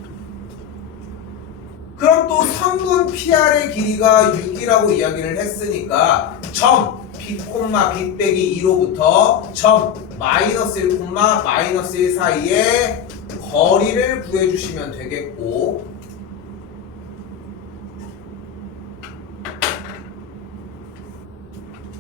그럼 또 선분 PR의 길이가 6이라고 이야기를 했으니까 점 B, B 빼기 2로부터 점 마이너스 1, 마이너스 1 사이에 거리를 구해주시면 되겠고,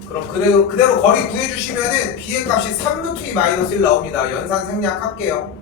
그럼 그대로 거리 구해주시면은 B의 값이 3루트 2 마이너스 1 나옵니다. 연산 생략할게요.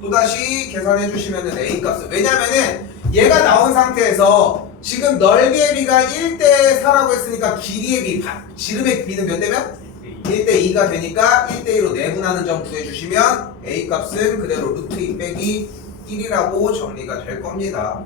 또다시 계산해주시면은 A 값은, 왜냐면은 얘가 나온 상태에서 지금 넓이의 B가 1대 4라고 했으니까 길이의 B, 지름의 B는 몇 대면? 1대 2가 되니까 1대 2로 내분하는 점 구해주시면 A 값은 그대로 루트 2 빼기 1이라고 정리가 될 겁니다.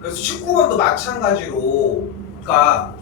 그래서 19번도 마찬가지로, 그러니까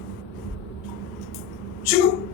지금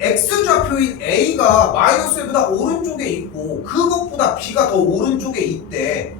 X좌표인 A가 마이너스 1보다 오른쪽에 있고 그것보다 B가 더 오른쪽에 있대.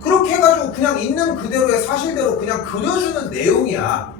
그렇게 해가지고 그냥 있는 그대로의 사실대로 그냥 그려주는 내용이야.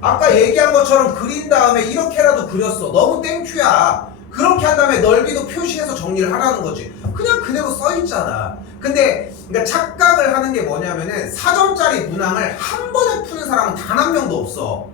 아까 얘기한 것처럼 그린 다음에 이렇게라도 그렸어. 너무 땡큐야. 그렇게 한 다음에 넓이도 표시해서 정리를 하라는 거지. 그냥 그대로 써있잖아. 근데 그러니까 착각을 하는 게 뭐냐면은 4점짜리 문항을 한 번에 푸는 사람은 단 한 명도 없어.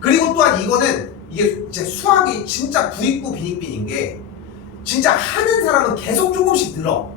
그리고 또한 이게 진짜 수학이 진짜 부익부 빈익빈인 게, 진짜 하는 사람은 계속 조금씩 늘어.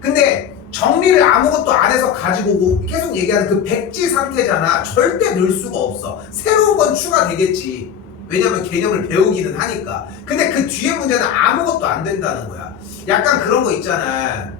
근데 정리를 아무것도 안 해서 가지고 오고 계속 얘기하는 그 백지 상태잖아. 절대 늘 수가 없어. 새로운 건 추가되겠지. 왜냐면 개념을 배우기는 하니까. 근데 그 뒤에 문제는 아무것도 안 된다는 거야. 약간 그런 거 있잖아.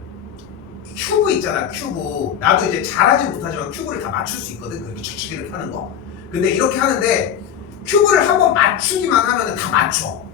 큐브 있잖아, 큐브. 나도 이제 잘하지 못하지만 큐브를 다 맞출 수 있거든. 그렇게 칙칙 이렇게 하는 거. 근데 이렇게 하는데 큐브를 한번 맞추기만 하면 다 맞춰.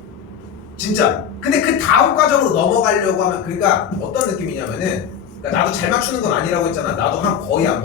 진짜. 근데 그 다음 과정으로 넘어가려고 하면, 그러니까 어떤 느낌이냐면은, 그러니까 나도 잘 맞추는 건 아니라고 했잖아. 나도 거의 한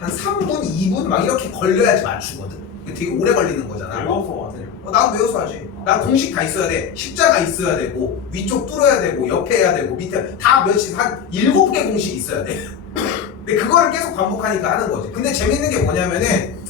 3분, 2분 막 이렇게 걸려야지 맞추거든. 되게 오래 걸리는 거잖아. 외워서 하세요. 나도 외워서 하지. 난 공식 다 있어야 돼. 십자가 있어야 되고, 위쪽 뚫어야 되고, 옆에 해야 되고, 밑에 다 몇십, 한 7개 공식이 있어야 돼. 근데 그거를 계속 반복하니까 하는 거지. 근데 재밌는 게 뭐냐면은,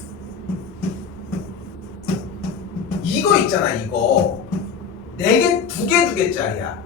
이거 있잖아, 이거. 4개, 2개, 2개짜리야.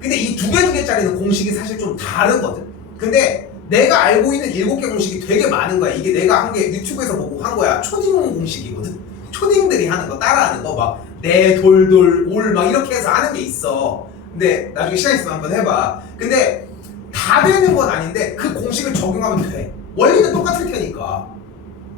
근데 이 2개, 2개짜리는 공식이 사실 좀 다르거든. 근데 내가 알고 있는 7개 공식이 되게 많은 거야. 이게 내가 한 게 유튜브에서 보고 한 거야. 초딩 공식이거든. 초딩들이 하는 거, 따라하는 거, 막, 네, 돌, 올, 막 이렇게 해서 하는 게 있어. 근데 나중에 시간 있으면 한번 해봐. 근데 다 되는 건 아닌데 그 공식을 적용하면 돼. 원리는 똑같을 테니까.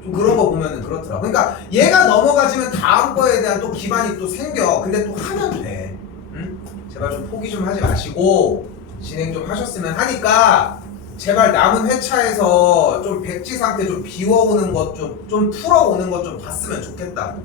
좀 그런 거 보면은 그렇더라. 그러니까 얘가 넘어가지면 다음 거에 대한 또 기반이 또 생겨. 근데 또 하면 돼. 응? 제발 좀 포기 좀 하지 마시고 진행 좀 하셨으면 하니까, 제발 남은 회차에서 좀 백지 상태 좀 비워오는 것 좀 풀어오는 것 좀 봤으면 좋겠다.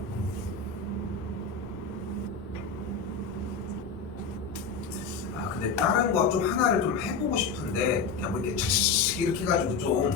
근데 다른 거 좀 하나를 좀 해보고 싶은데, 그냥 뭐 이렇게 착착 이렇게 해가지고 좀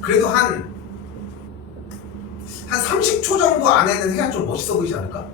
그래도 한 30초 정도 안에는 해야 좀 멋있어 보이지 않을까?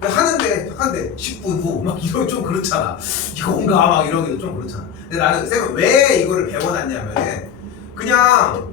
하는데 10분 후 막 이러면 좀 그렇잖아. 이건가 막 이러기도 좀 그렇잖아. 근데 나는 쌤은 왜 이거를 배워놨냐면은, 그냥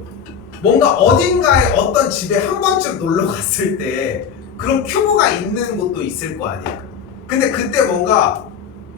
뭔가 어딘가에 어떤 집에 한 번쯤 놀러 갔을 때 그런 큐브가 있는 곳도 있을 거 아니야. 근데 그때 뭔가,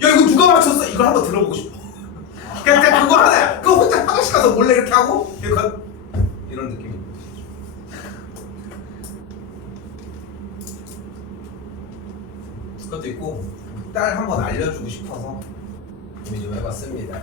야 이거 누가 맞췄어? 이걸 한번 들어보고 싶어. 그냥 그거 하나야. 그거 혼자 화장실 가서 몰래 이렇게 하고 이런 느낌이. 그것도 있고, 딸 한번 알려주고 싶어서 고민 좀 해봤습니다.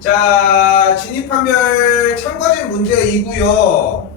자, 진입판별 참고진 문제이고요.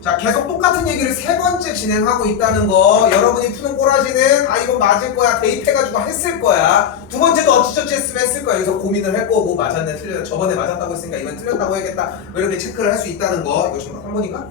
자, 계속 똑같은 얘기를 3번째 진행하고 있다는 거, 여러분이 푸는 꼬라지는 이거 맞을 거야, 대입해가지고 했을 거야. 2번째도 어찌저찌 했으면 했을 거야. 여기서 고민을 했고, 뭐 맞았네, 틀렸네, 저번에 맞았다고 했으니까 이번 틀렸다고 해야겠다, 뭐 이렇게 체크를 할 수 있다는 거. 이거 정말 3번인가?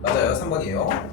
맞아요, 3번이에요.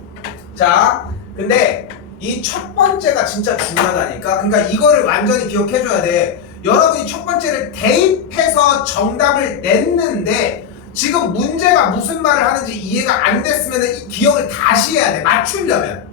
자, 근데 이 첫 번째가 진짜 중요하다니까. 그러니까 이거를 완전히 기억해줘야 돼. 여러분이 첫 번째를 대입해서 정답을 냈는데 지금 문제가 무슨 말을 하는지 이해가 안 됐으면 이 기억을 다시 해야 돼. 맞추려면.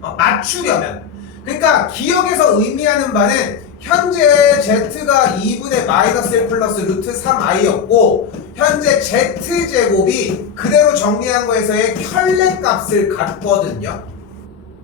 맞추려면. 그러니까 기억에서 의미하는 바는 현재 z가 2분의 마이너스 1 플러스 루트 3i였고 현재 z제곱이 그대로 정리한 거에서의 켤레값을 갖거든요.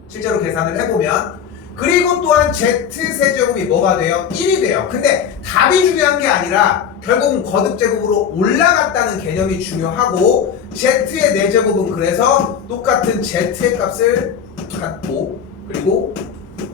실제로 계산을 해보면. 그리고 또한 z세제곱이 뭐가 돼요? 1이 돼요. 근데 답이 중요한 게 아니라 결국은 거듭제곱으로 올라갔다는 개념이 중요하고 z의 4제곱은 그래서 똑같은 z의 값을 갖고 그리고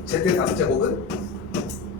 z의 5제곱은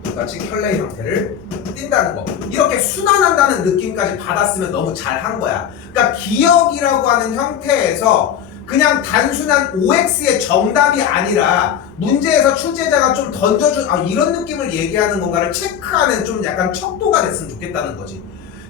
똑같이 켤레 형태를 띈다는 거. 이렇게 순환한다는 느낌까지 받았으면 너무 잘한 거야. 그러니까 기억이라고 하는 형태에서 그냥 단순한 OX의 정답이 아니라 문제에서 출제자가 좀 던져준 이런 느낌을 얘기하는 건가를 체크하는 좀 약간 척도가 됐으면 좋겠다는 거지.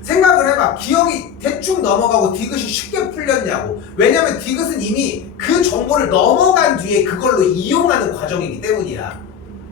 생각을 해봐. 기억이 대충 넘어가고 디귿이 쉽게 풀렸냐고. 왜냐면 디귿은 이미 그 정보를 넘어간 뒤에 그걸로 이용하는 과정이기 때문이야.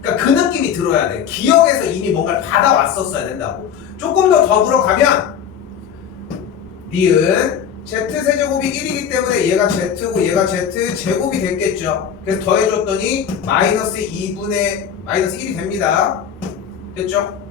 그러니까 그 느낌이 들어야 돼. 기억에서 이미 뭔가를 받아왔었어야 된다고. 조금 더 더불어 가면 니은 z세제곱이 1이기 때문에 얘가 z고 얘가 z제곱이 됐겠죠. 그래서 더해줬더니 마이너스 2분의 마이너스 1이 됩니다. 됐죠?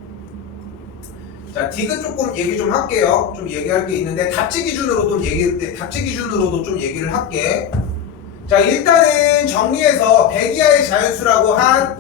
자, 디귿 조금 얘기 좀 할게요. 좀 얘기할 게 있는데 답지 기준으로도 좀 얘기를 할게. 자, 일단은 정리해서 100 이하의 자연수라고 한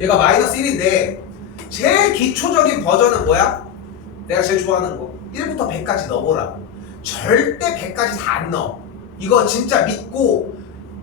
얘가 마이너스 1인데 제일 기초적인 버전은 뭐야? 내가 제일 좋아하는 거 1부터 100까지 넣어보라고. 절대 100까지 다 안 넣어. 이거 진짜 믿고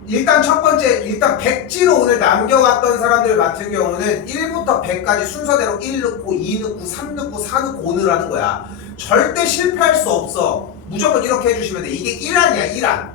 일단 첫 번째 일단 백지로 오늘 남겨왔던 사람들 같은 경우는 1부터 100까지 순서대로 1 넣고 2 넣고 3 넣고 4 넣고 오늘하는 거야. 절대 실패할 수 없어. 무조건 이렇게 해주시면 돼. 이게 1안이야 1안.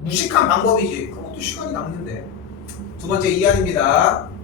무식한 방법이지. 그것도 시간이 남는데. 두 번째 2안입니다.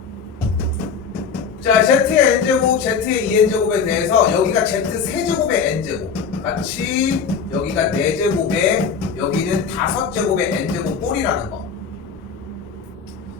자, z의 n제곱, z의 2n제곱에 대해서 여기가 z세제곱의 n제곱 같이 여기가 4제곱에 여기는 5제곱의 n제곱 꼴이라는 거.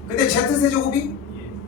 근데 z세제곱이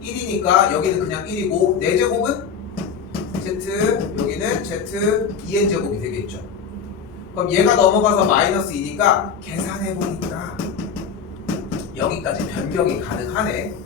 1이니까 여기는 그냥 1이고 4제곱은 z 여기는 z 2n제곱이 되겠죠. 그럼 얘가 넘어가서 마이너스 2니까 계산해보니까 여기까지 변경이 가능하네.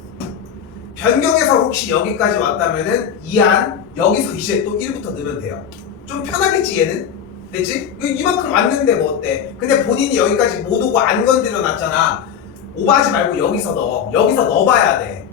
변경해서 혹시 여기까지 왔다면은 2안 여기서 이제 또 1부터 넣으면 돼요. 좀 편하겠지 얘는? 됐지? 이만큼 왔는데 뭐 어때? 근데 본인이 여기까지 못 오고 안 건드려 놨잖아. 오버하지 말고 여기서 넣어. 여기서 넣어봐야 돼.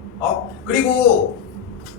그리고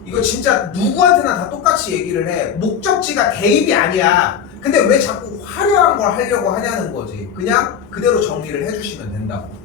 이거 진짜 누구한테나 다 똑같이 얘기를 해. 목적지가 대입이 아니야. 근데 왜 자꾸 화려한 걸 하려고 하냐는 거지. 그냥 그대로 정리를 해주시면 된다고.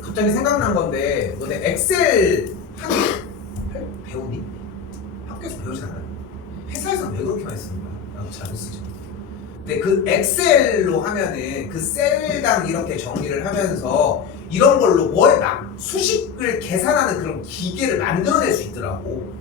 갑자기 생각난 건데 너네 엑셀 배우니? 학교에서 배우진 않아요? 회사에서는 왜 그렇게 많이 쓰는 거야? 나도 잘 못 쓰지. 근데 그 엑셀로 하면은 그 셀당 이렇게 정리를 하면서 이런 걸로 수식을 계산하는 그런 기계를 만들어낼 수 있더라고.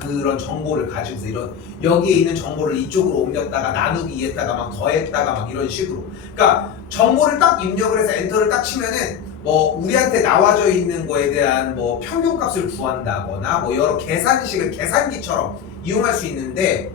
그런 정보를 가지고서 이런 여기에 있는 정보를 이쪽으로 옮겼다가 나누기 2했다가 막 더했다가 막 이런 식으로. 그러니까 정보를 딱 입력을 해서 엔터를 딱 치면은 뭐 우리한테 나와져 있는 거에 대한 뭐 평균값을 구한다거나 뭐 여러 계산식을 계산기처럼 이용할 수 있는데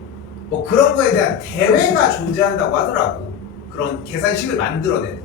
뭐 그런 거에 대한 대회가 존재한다고 하더라고. 그런 계산식을 만들어내는.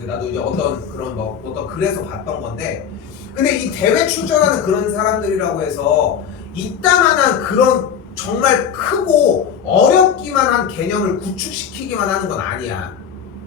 나도 이제 어떤 글에서 봤던 건데, 근데 이 대회 출전하는 그런 사람들이라고 해서 이따만한 그런 정말 크고 어렵기만 한 개념을 구축시키기만 하는 건 아니야.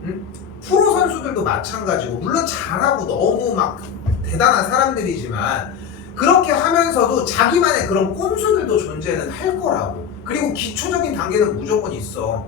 응? 프로 선수들도 마찬가지고, 물론 잘하고 너무 막 대단한 사람들이지만 그렇게 하면서도 자기만의 그런 꼼수들도 존재는 할 거라고. 그리고 기초적인 단계는 무조건 있어.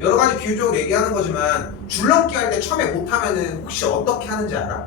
여러 가지 비유적으로 얘기하는 거지만 줄넘기 할 때 처음에 못하면은 혹시 어떻게 하는지 알아?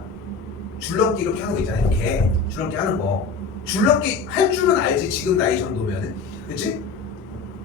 줄넘기 이렇게 하는 거 있잖아. 이렇게 줄넘기 하는 거. 줄넘기 할 줄은 알지. 지금 나이 정도면은. 그치?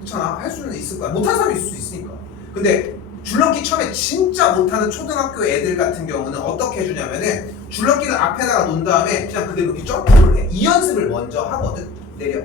그렇잖아. 할 수는 있을 거야. 못하는 사람이 있을 수 있으니까. 근데 줄넘기 처음에 진짜 못하는 초등학교 애들 같은 경우는 어떻게 해주냐면은 줄넘기를 앞에다가 놓은 다음에 그냥 그대로 이렇게 점프를 해. 이 연습을 먼저 하거든. 내려.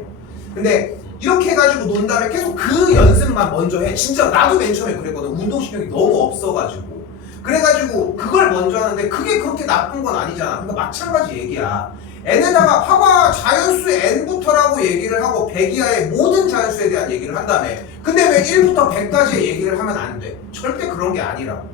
근데 이렇게 해가지고 논 다음에 계속 그 연습만 먼저 해. 진짜 나도 맨 처음에 그랬거든. 운동신경이 너무 없어가지고. 그래가지고 그걸 먼저 하는데 그게 그렇게 나쁜 건 아니잖아. 그러니까 마찬가지 얘기야. n에다가 봐봐 자연수 n부터라고 얘기를 하고 100 이하의 모든 자연수에 대한 얘기를 한다며. 근데 왜 1부터 100까지의 얘기를 하면 안 돼? 절대 그런 게 아니라고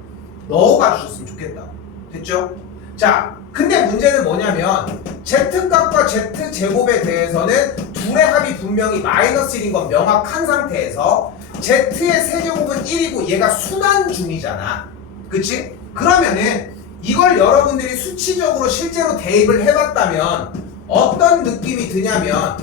넣어가 주셨으면 좋겠다. 됐죠? 자, 근데 문제는 뭐냐면 z값과 z제곱에 대해서는 둘의 합이 분명히 마이너스 1인 건 명확한 상태에서 z의 세제곱은 1이고 얘가 순환 중이잖아. 그치? 그러면은 이걸 여러분들이 수치적으로 실제로 대입을 해봤다면 어떤 느낌이 드냐면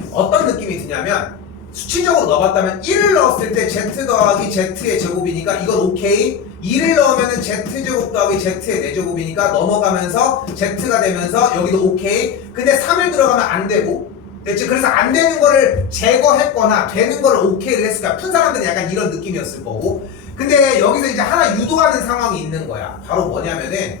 수치적으로 넣어봤다면 1을 넣었을 때 z 더하기 z의 제곱이니까 이건 오케이. 2를 넣으면은 z제곱 더하기 z의 4제곱이니까 넘어가면서 z가 되면서 여기도 오케이. 근데 3을 들어가면 안 되고, 됐지? 그래서 안 되는 거를 제거했거나 되는 거를 오케이를 했으니까 푼 사람들은 약간 이런 느낌이었을 거고. 근데 여기서 이제 하나 유도하는 상황이 있는 거야. 바로 뭐냐면은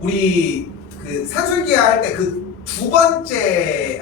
우리 그 산술기하 할 때 그 두 번째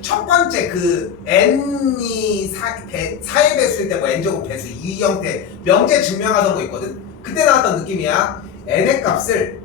첫 번째 그 n이 4의 배수일 때 뭐 n제곱 배수 이 형태 명제 증명하던 거 있거든. 그때 나왔던 느낌이야. n의 값을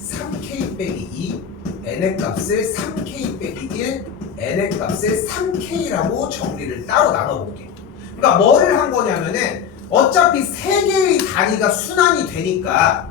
3k 빼기 2, n의 값을 3k 빼기 1, n의 값을 3k라고 정리를 따로 나눠볼게. 그러니까 뭐를 한 거냐면은 어차피 3개의 단위가 순환이 되니까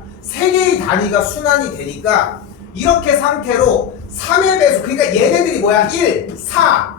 이렇게 상태로 3의 배수, 그러니까 얘네들이 뭐야? 1, 4,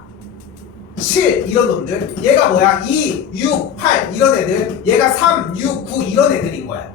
7 이런 놈들, 얘가 뭐야? 2, 6, 8 이런 애들, 얘가 3, 6, 9 이런 애들인 거야.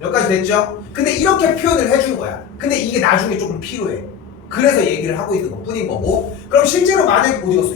여기까지 됐죠? 근데 이렇게 표현을 해준 거야. 근데 이게 나중에 조금 필요해. 그래서 얘기를 하고 있는 것 뿐인 거고. 그럼 실제로 만약에 어디 갔어?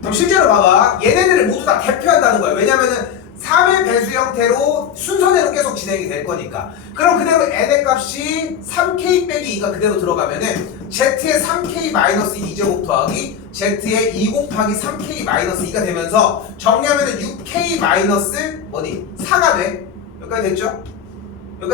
그럼 실제로 봐봐. 얘네들을 모두 다 대표한다는 거야. 왜냐면은 3의 배수 형태로 순서대로 계속 진행이 될 거니까. 그럼 그대로 n의 값이 3k 빼기 2가 그대로 들어가면은 z의 3k 마이너스 2제곱 더하기 z의 2 곱하기 3k 마이너스 2가 되면서 정리하면은 6k 마이너스 4가 돼. 여기까지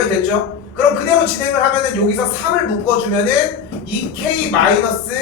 됐죠? 그럼 그대로 진행을 하면은 여기서 3을 묶어주면은 2k 마이너스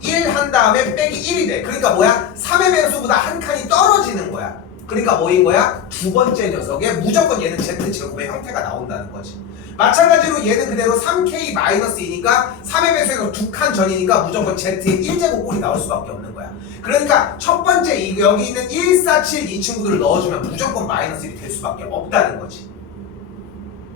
1 한 다음에 빼기 1이 돼. 그러니까 뭐야? 3의 배수보다 한 칸이 떨어지는 거야. 그러니까 뭐인 거야? 두 번째 녀석에 무조건 얘는 z제곱의 형태가 나온다는 거지. 마찬가지로 얘는 그대로 3k-2니까 3의 배수에서 두 칸 전이니까 무조건 z의 1제곱 꼴이 나올 수밖에 없는 거야. 그러니까 첫 번째 여기 있는 1, 4, 7 이 친구들을 넣어주면 무조건 마이너스 1이 될 수밖에 없다는 거지.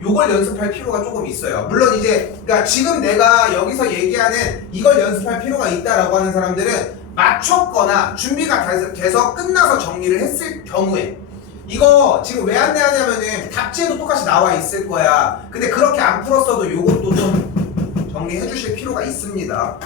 요걸 연습할 필요가 조금 있어요. 물론 이제 그러니까 지금 내가 여기서 얘기하는 이걸 연습할 필요가 있다라고 하는 사람들은 맞췄거나 준비가 돼서 끝나서 정리를 했을 경우에 이거 지금 왜 안내하냐면은 답지에도 똑같이 나와 있을 거야. 근데 그렇게 안 풀었어도 요것도 좀 정리해 주실 필요가 있습니다.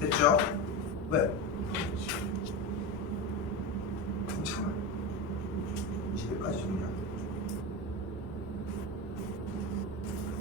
됐죠? 왜? 참아. 20일까지 정리하고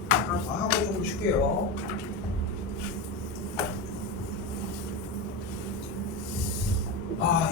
하나 더 하고 좀 쉴게요.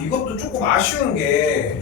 이것도 조금 아쉬운 게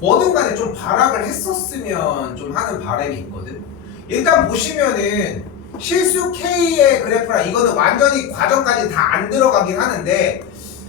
뭐든 간에 좀 발악을 했었으면 좀 하는 바람이 있거든. 일단 보시면은 실수 K의 그래프라 이거는 완전히 과정까지 다 안 들어가긴 하는데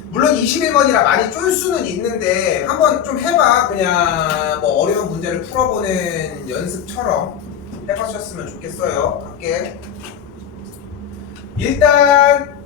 물론 21번이라 많이 쫄 수는 있는데 한번 좀 해봐. 그냥 뭐 어려운 문제를 풀어보는 연습처럼 해보셨으면 좋겠어요. 할게. 일단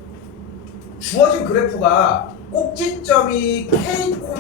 주어진 그래프가 꼭지점이 k,-2잖아.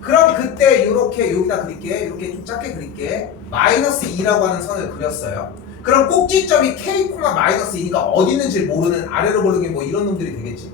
그럼 그때 이렇게 여기다 그릴게. 이렇게 좀 작게 그릴게. -2라고 하는 선을 그렸어요. 그럼 꼭지점이 k,-2니까 어디 있는지 모르는 아래로 보르는 뭐 이런 놈들이 되겠지.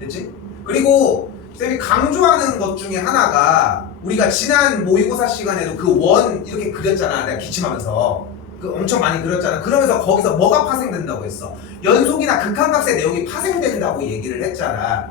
됐지? 그리고 쌤이 강조하는 것 중에 하나가 우리가 지난 모의고사 시간에도 그 원 이렇게 그렸잖아. 내가 기침하면서. 그 엄청 많이 그렸잖아. 그러면서 거기서 뭐가 파생된다고 했어? 연속이나 극한값의 내용이 파생된다고 얘기를 했잖아.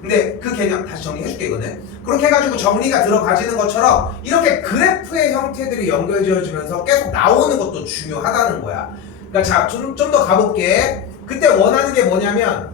근데 그 개념 다시 정리해줄게 이거는. 그렇게 해가지고 정리가 들어가지는 것처럼 이렇게 그래프의 형태들이 연결지어지면서 계속 나오는 것도 중요하다는 거야. 그러니까 자, 좀 더 가볼게. 그때 원하는 게 뭐냐면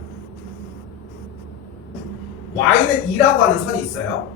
y는 2라고 하는 선이 있어요.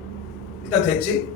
일단 됐지?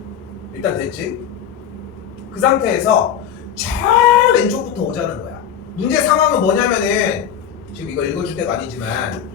그 상태에서 저 왼쪽부터 오자는 거야. 문제 상황은 뭐냐면은 지금 이거 읽어줄 때가 아니지만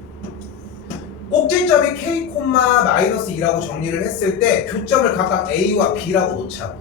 꼭지점이 k,-2라고 정리를 했을 때 교점을 각각 a와 b라고 놓자고.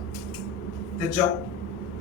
됐죠?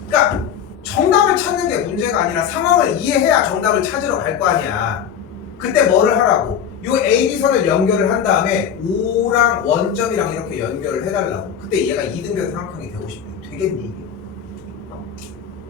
그러니까 정답을 찾는 게 문제가 아니라 상황을 이해해야 정답을 찾으러 갈 거 아니야. 그때 뭐를 하라고? 요 AB선을 연결을 한 다음에 O랑 원점이랑 이렇게 연결을 해달라고. 그때 얘가 이등변 삼각형이 되고 싶대. 되겠니 이게?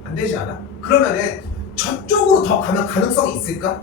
안 되지 않아? 그러면은 저쪽으로 더 가면 가능성이 있을까?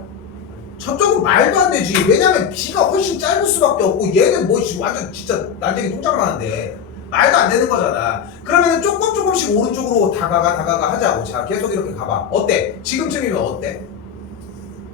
저쪽은 말도 안 되지. 왜냐면 B가 훨씬 짧을 수밖에 없고 얘는 뭐 완전 진짜 난쟁이 똥장 많은데 말도 안 되는 거잖아. 그러면은 조금씩 오른쪽으로 다가가 하자고. 자, 계속 이렇게 가봐. 어때? 지금쯤이면 어때?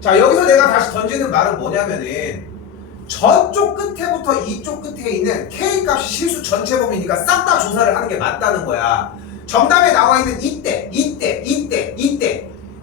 자, 여기서 내가 다시 던지는 말은 뭐냐면은 저쪽 끝에부터 이쪽 끝에 있는 K 값이 실수 전체 범위니까 싹 다 조사를 하는 게 맞다는 거야. 정답에 나와 있는 이때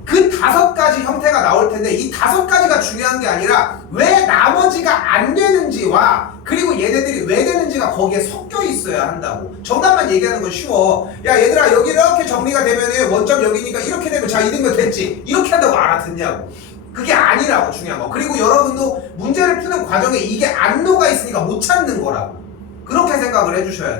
그 5가지 형태가 나올 텐데 이 5가지가 중요한 게 아니라 왜 나머지가 안 되는지와 그리고 얘네들이 왜 되는지가 거기에 섞여 있어야 한다고. 정답만 얘기하는 건 쉬워. 야 얘들아 여기 이렇게 정리가 되면은 원점 여기니까 이렇게 되면 자 이등변 됐지. 이렇게 한다고 알아듣냐고. 그게 아니라고 중요한 거. 그리고 여러분도 문제를 푸는 과정에 이게 안 녹아 있으니까 못 찾는 거라고. 그렇게 생각을 해주셔야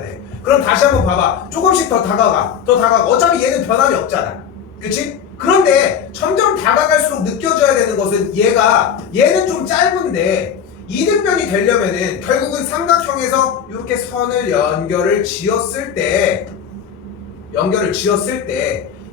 돼. 그럼 다시 한번 봐봐. 조금씩 더 다가가. 어차피 얘는 변함이 없잖아. 그치? 그런데 점점 다가갈수록 느껴져야 되는 것은 얘는 좀 짧은데 이등변이 되려면은 결국은 삼각형에서 이렇게 선을 연결을 지었을 때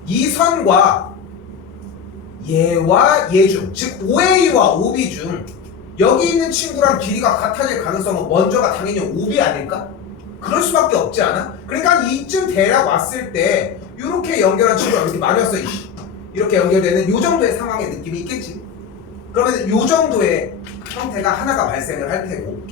이 선과 얘와 얘 중, 즉 OA와 OB 중 여기 있는 친구랑 길이가 같아질 가능성은 먼저가 당연히 OB 아닐까? 그럴 수밖에 없지 않아? 그러니까 이쯤 대략 왔을 때 이렇게 연결한 친구가 이렇게 많이 왔어. 이렇게 연결되는 요 정도의 상황의 느낌이 있겠지. 그러면 요 정도의 형태가 하나가 발생을 할 테고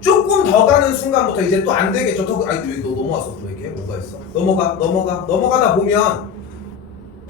조금 더 가는 순간부터 이제 또 안 되겠죠. 아니 왜 너 넘어왔어? 또 이렇게 뭐가 있어? 넘어가다 보면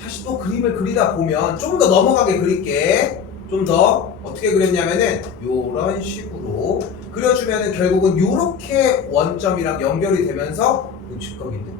다시 또 그림을 그리다 보면 좀 더 넘어가게 그릴게. 좀 더 어떻게 그렸냐면은 요런 식으로 그려주면은 결국은 요렇게 원점이랑 연결이 되면서 직각인데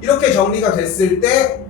이렇게 정리가 됐을 때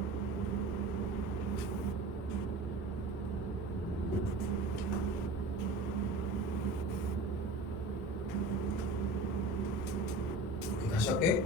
다시 할게.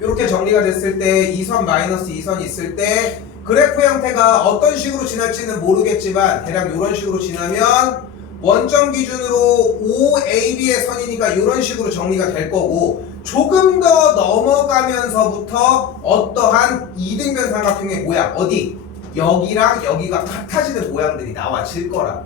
이렇게 정리가 됐을 때 2선 마이너스 2선 있을 때 그래프 형태가 어떤 식으로 지날지는 모르겠지만 대략 이런 식으로 지나면 원점 기준으로 OAB의 선이니까 이런 식으로 정리가 될 거고 조금 더 넘어가면서부터 어떠한 이등변 삼각형의 모양 어디? 여기랑 여기가 같아지는 모양들이 나와질 거라.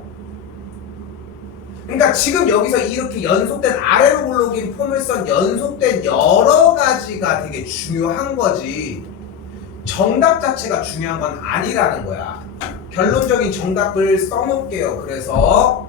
그러니까 지금 여기서 이렇게 연속된 아래로 굴러긴 포물선 연속된 여러 가지가 되게 중요한 거지 정답 자체가 중요한 건 아니라는 거야. 결론적인 정답을 써놓을게요. 그래서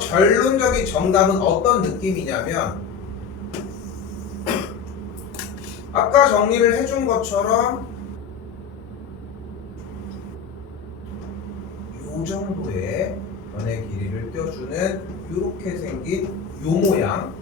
결론적인 정답은 어떤 느낌이냐면 아까 정리를 해준 것처럼 요 정도의 변의 길이를 떼어주는 요렇게 생긴 요 모양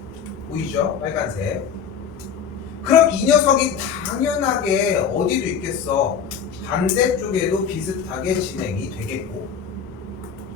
보이죠? 빨간색. 그럼 이 녀석이 당연하게 어디도 있겠어? 반대쪽에도 비슷하게 진행이 되겠고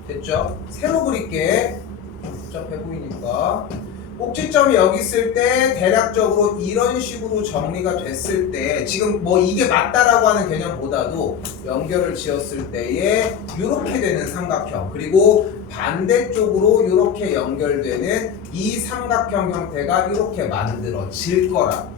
됐죠? 세로 그릴게. 복잡해 보이니까 꼭지점이 여기 있을 때 대략적으로 이런 식으로 정리가 됐을 때 지금 뭐 이게 맞다라고 하는 개념보다도 연결을 지었을 때에 이렇게 되는 삼각형 그리고 반대쪽으로 이렇게 연결되는 이 삼각형 형태가 이렇게 만들어질 거라.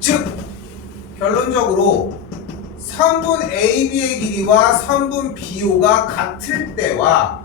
즉 결론적으로 선분 AB의 길이와 선분 BO가 같을 때와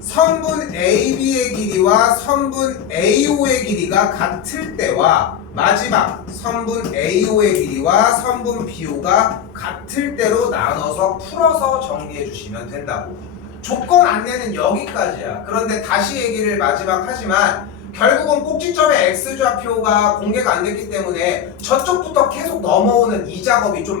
선분 AB의 길이와 선분 AO의 길이가 같을 때와 마지막 선분 AO의 길이와 선분 BO가 같을 때로 나눠서 풀어서 정리해 주시면 된다고. 조건 안내는 여기까지야. 그런데 다시 얘기를 마지막 하지만 결국은 꼭지점의 X좌표가 공개가 안 됐기 때문에 저쪽부터 계속 넘어오는 이 작업이 좀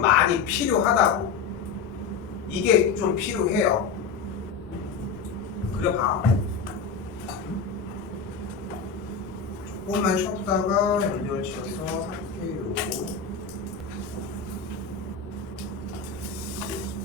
많이 필요하다고. 이게 좀 필요해요. 그려봐. 조금만 쉬었다가 연결 지어서 할게요.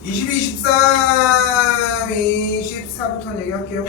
22, 13, 24부터 얘기할게요.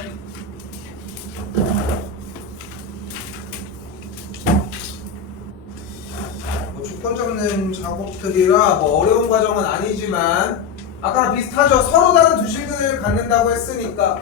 뭐 조건 잡는 작업들이라 뭐 어려운 과정은 아니지만 아까랑 비슷하죠. 서로 다른 두 실근을 갖는다고 했으니까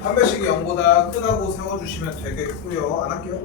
판별식이 0보다 크다고 세워주시면 되겠고요. 안 할게요.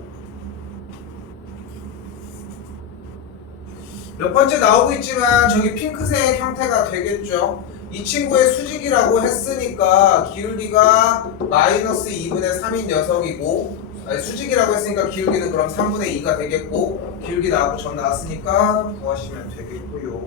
몇 번째 나오고 있지만 저기 핑크색 형태가 되겠죠. 이 친구의 수직이라고 했으니까 기울기가 마이너스 2분의 3인 녀석이고, 아니, 수직이라고 했으니까 기울기는 그럼 3분의 2가 되겠고, 기울기 나오고 점 나왔으니까 더하시면 되겠고요.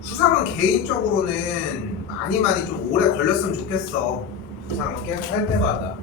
수상은 개인적으로는 많이 좀 오래 걸렸으면 좋겠어. 수상은 계속 할 때마다.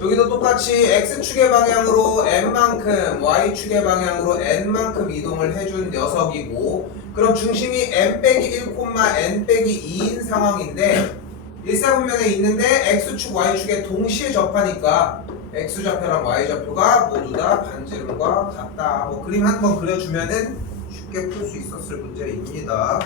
여기도 똑같이 x축의 방향으로 n만큼, y축의 방향으로 n만큼 이동을 해준 녀석이고, 그럼 중심이 n 빼기 1, n 빼기 2인 상황인데 일사분면에 있는데 x축, y축에 동시에 접하니까 x좌표랑 y좌표가 모두 다 반지름과 같다. 뭐 그림 한 번 그려주면은 쉽게 풀 수 있었을 문제입니다.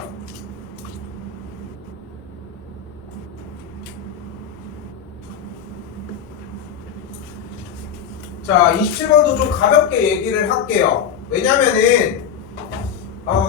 자, 27번도 좀 가볍게 얘기를 할게요. 왜냐면은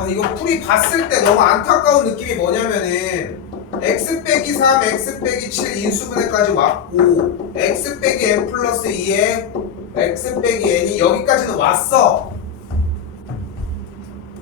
이거 풀이 봤을 때 너무 안타까운 느낌이 뭐냐면은 x 빼기 3, x 빼기 7 인수분해까지 왔고 x 빼기 n 플러스 2에 x 빼기 n이 여기까지는 왔어.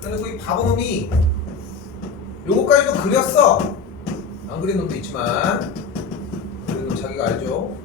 그래서 이 바보놈이 요거까지도 그렸어. 안 그린 놈도 있지만 그린 놈 자기가 알죠.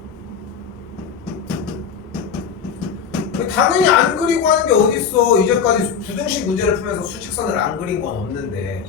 당연히 안 그리고 하는 게 어딨어. 이제까지 부등식 문제를 풀면서 수직선을 안 그린 건 없는데.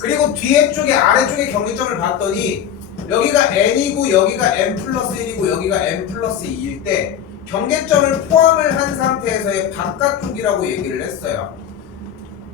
그리고 뒤에 쪽에 아래쪽에 경계점을 봤더니 여기가 n이고 여기가 n 플러스 1이고 여기가 n 플러스 2일 때 경계점을 포함을 한 상태에서의 바깥쪽이라고 얘기를 했어요.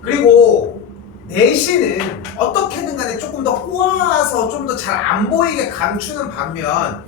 그리고 내신은 어떻게든 간에 조금 더 꼬아서 좀 더 잘 안 보이게 감추는 반면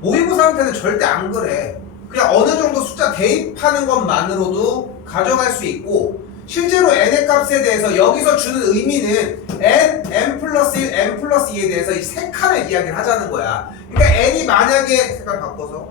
모의고사한테는 절대 안 그래. 그냥 어느 정도 숫자 대입하는 것만으로도 가져갈 수 있고, 실제로 n의 값에 대해서 여기서 주는 의미는 n 플러스 1, n 플러스 2에 대해서 이 세 칸을 이야기를 하자는 거야. 그러니까 n이 만약에 색깔 바꿔서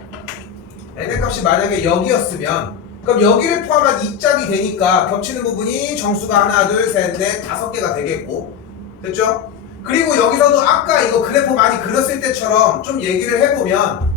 n의 값이 만약에 여기였으면 그럼 여기를 포함한 2짝이 되니까 겹치는 부분이 정수가 하나, 둘, 셋, 넷, 5개가 되겠고, 됐죠? 그리고 여기서도 아까 이거 그래프 많이 그렸을 때처럼 좀 얘기를 해보면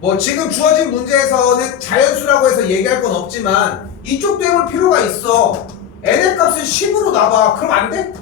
뭐 지금 주어진 문제에서는 자연수라고 해서 얘기할 건 없지만 이쪽도 해볼 필요가 있어. n의 값을 10으로 놔봐. 그럼 안 돼?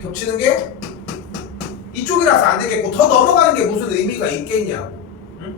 겹치는 게 이쪽이라서 안 되겠고 더 넘어가는 게 무슨 의미가 있겠냐고. 응?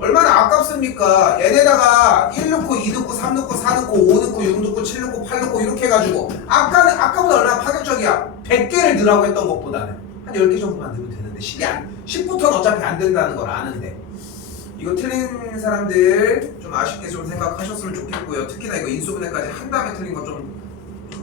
얼마나 아깝습니까? 얘네다가 1 넣고 2 넣고 3 넣고 4 넣고 5 넣고 6 넣고 7 넣고 8 넣고 이렇게 해가지고 아까보다 얼마나 파격적이야. 100개를 넣으라고 했던 것보다는 한 10개 정도만 넣으면 되는데 10부터는 어차피 안 된다는 걸 아는데 이거 틀린 사람들 좀 아쉽게 좀 생각하셨으면 좋겠고요. 특히나 이거 인수분해까지 한 다음에 틀린 건 좀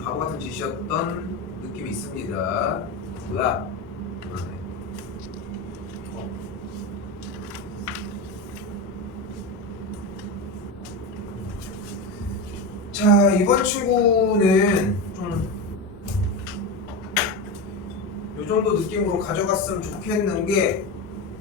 바보 같은 짓이었던 느낌이 있습니다. 뭐야? 자, 이번 친구는 좀 요 정도 느낌으로 가져갔으면 좋겠는 게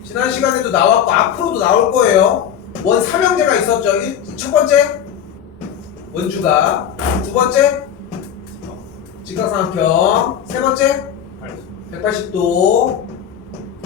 지난 시간에도 나왔고 앞으로도 나올 거예요. 원 삼형제가 있었죠. 첫 번째 원주가, 두 번째 직각삼각형, 세 번째 180도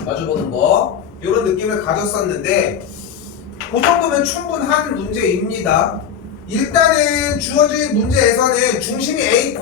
마주보는 거, 이런 느낌을 가졌었는데 그 정도면 충분한 문제입니다. 일단은 주어진 문제에서는 중심이 A,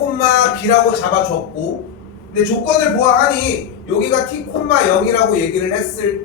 B라고 잡아줬고, 근데 조건을 보아하니 여기가 T, 0이라고 얘기를 했을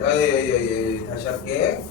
다시 할게.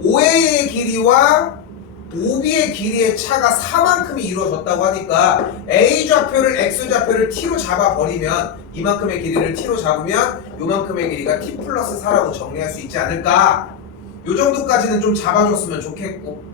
OA의 길이와 OB의 길이의 차가 4만큼이 이루어졌다고 하니까 A 좌표를 X 좌표를 T로 잡아버리면 이만큼의 길이를 T로 잡으면 요만큼의 길이가 T 플러스 4라고 정리할 수 있지 않을까. 요 정도까지는 좀 잡아줬으면 좋겠고.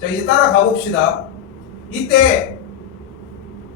자, 이제 따라가 봅시다. 이때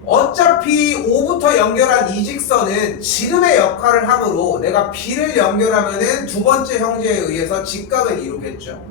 어차피 O부터 연결한 이 직선은 지름의 역할을 하므로 내가 B를 연결하면은 두 번째 형제에 의해서 직각을 이루겠죠.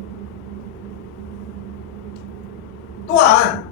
또한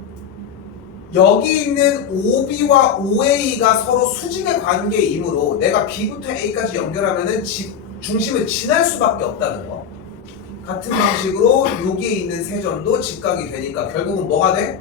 여기 있는 OB와 OA가 서로 수직의 관계이므로 내가 B부터 A까지 연결하면은 중심을 지날 수밖에 없다는 거. 같은 방식으로 여기에 있는 세 점도 직각이 되니까 결국은 뭐가 돼?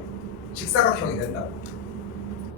직사각형이 된다.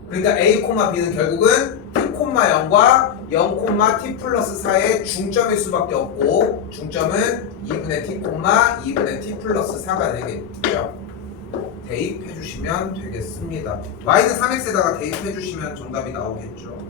그러니까 A, B는 결국은 T, 0과 0, T 플러스 4의 중점일 수밖에 없고 중점은 2분의 T, 2분의 T 플러스 4가 되겠죠. 대입해 주시면 되겠습니다. Y는 3x에다가 대입해 주시면 정답이 나오겠죠.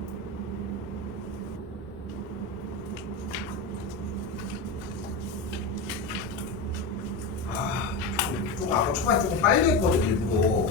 조금 아까 초반에 조금 빨리 했거든 일부러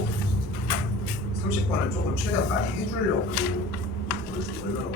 30번을 조금 최대한 많이 해주려고. 얼마나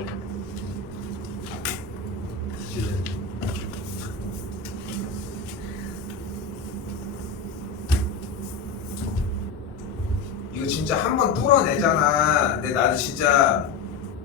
이거 진짜 한번 뚫어내잖아. 근데 나는 진짜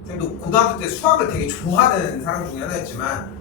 쌤도 고등학교 때 수학을 되게 좋아하는 사람 중에 하나였지만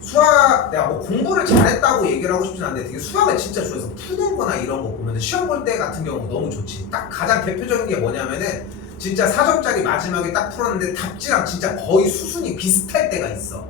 수학 내가 뭐 공부를 잘했다고 얘기를 하고 싶진 않은데 되게 수학을 진짜 좋아해서 푸는 거나 이런 거 보면 시험 볼 때 같은 경우 너무 좋지. 딱 가장 대표적인 게 뭐냐면은 진짜 4점짜리 마지막에 딱 풀었는데 답지랑 진짜 거의 수순이 비슷할 때가 있어.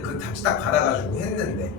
그 답지 딱 받아가지고 했는데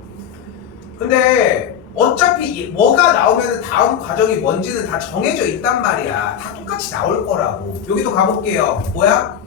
근데 어차피 뭐가 나오면 다음 과정이 뭔지는 다 정해져 있단 말이야. 다 똑같이 나올 거라고. 여기도 가볼게요. 뭐야?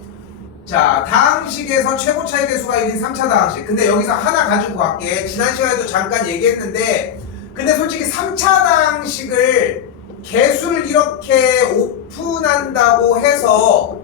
자, 다항식에서 최고 차이 대수가 1인 3차 다항식. 근데 여기서 하나 가지고 갈게. 지난 시간에도 잠깐 얘기했는데 근데 솔직히 3차 다항식을 개수를 이렇게 오픈한다고 해서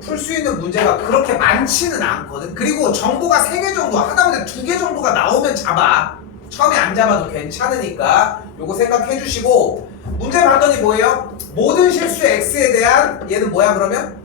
풀 수 있는 문제가 그렇게 많지는 않거든. 그리고 정보가 3개 정도 하다못해 2개 정도가 나오면 잡아. 처음에 안 잡아도 괜찮으니까 요거 생각해 주시고 문제 봤더니 뭐예요? 모든 실수 x에 대한 얘는 뭐야 그러면?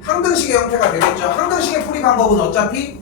항등식의 형태가 되겠죠. 항등식의 풀이 방법은 어차피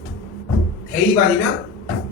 대입 아니면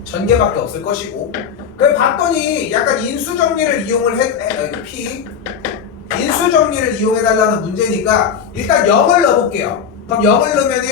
전개밖에 없을 것이고 그래 봤더니 약간 인수정리를 이용을 P 인수정리를 이용해달라는 문제니까 일단 0을 넣어볼게요. 그럼 0을 넣으면은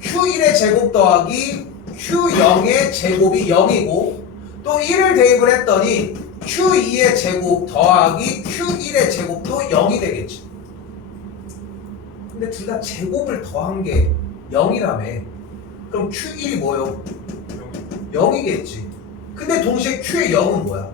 Q1의 제곱 더하기 Q0의 제곱이 0이고 또 1을 대입을 했더니 Q2의 제곱 더하기 Q1의 제곱도 0이 되겠지. 근데 둘 다 제곱을 더한 게 0이라며. 그럼 Q1이 뭐요? 0이겠지. 근데 동시에 Q의 0은 뭐야?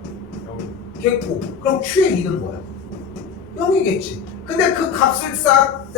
0겠고 그럼 Q의 2는 뭐야? 0이겠지. 근데 그 값을 싹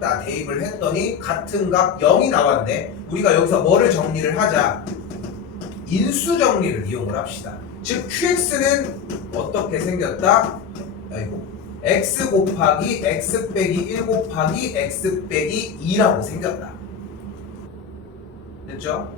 다 대입을 했더니 같은 값 0이 나왔네. 우리가 여기서 뭐를 정리를 하자? 인수 정리를 이용을 합시다. 즉 QX는 어떻게 생겼다? 아이고 x 곱하기 x 빼기 1 곱하기 x 빼기 2라고 생겼다. 됐죠?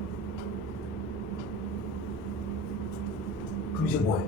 그럼 이제 뭐해?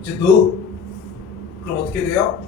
이제 넣어. 그럼 어떻게 돼요?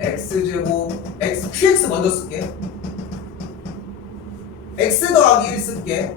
x제곱 qx 먼저 쓸게. x 더하기 1 쓸게.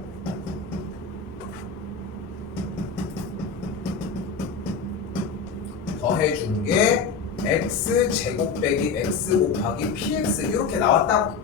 더해준 게 x 제곱 빼기 x 곱하기 px 이렇게 나왔다.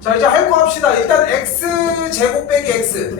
자 이제 할 거 합시다. 일단 x 제곱 빼기 x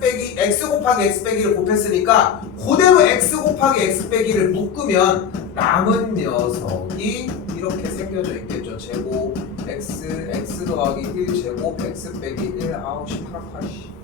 빼기 x 곱하기 x 빼기를 곱했으니까 그대로 x 곱하기 x 빼기를 묶으면 남은 녀석이 이렇게 생겨져 있겠죠. 제곱 x 더하기 1 제곱 x 빼기 1 아우 18씨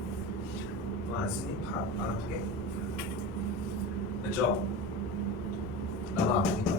너 안 쓰니? 안 아프게? 됐죠? 나만 아프니까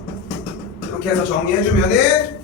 이렇게 해서 정리해주면은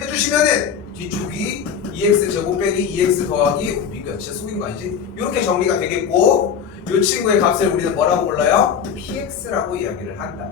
해주시면은 뒤쪽이 2x 제곱 빼기 2x 더하기 민규야 진짜 속인 거 아니지? 이렇게 정리가 되겠고 이 친구의 값을 우리는 뭐라고 불러요? px라고 이야기를 한다.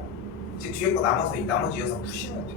이제 뒤에 거 남아서 이 나머지 녀석 푸시면 돼요.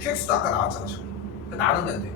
qx도 아까 나왔잖아 저기. 나누면 돼.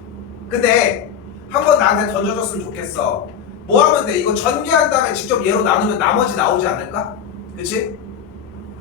근데 한번 나한테 던져줬으면 좋겠어. 뭐 하면 돼? 이거 전개한 다음에 직접 얘로 나누면 나머지 나오지 않을까? 그치?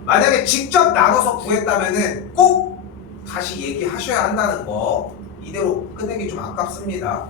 만약에 직접 나눠서 구했다면은 꼭 다시 얘기하셔야 한다는 거. 이대로 끝내기 좀 아깝습니다.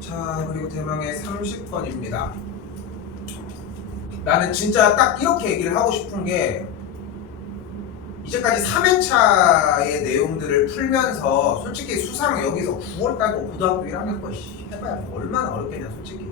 자, 그리고 대망의 30번입니다. 나는 진짜 딱 이렇게 얘기를 하고 싶은 게 이제까지 3회차의 내용들을 풀면서 솔직히 수상 여기서 9월달도 고등학교 1학년 거 해봐야 얼마나 어렵겠냐 솔직히.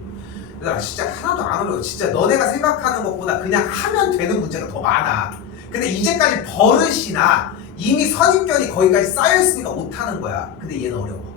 나 진짜 하나도 안 어려워. 진짜 너네가 생각하는 것보다 그냥 하면 되는 문제가 더 많아. 근데 이제까지 버릇이나 이미 선입견이 거기까지 쌓여있으니까 못하는 거야. 근데 얘는 어려워.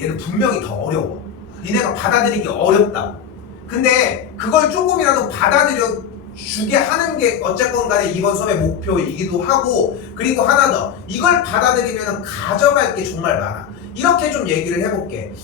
얘는 분명히 더 어려워. 니네가 받아들이기 어렵다고. 근데 그걸 조금이라도 받아들여 주게 하는 게 어쨌건 간에 이번 수업의 목표이기도 하고, 그리고 하나 더, 이걸 받아들이면 가져갈 게 정말 많아. 이렇게 좀 얘기를 해볼게.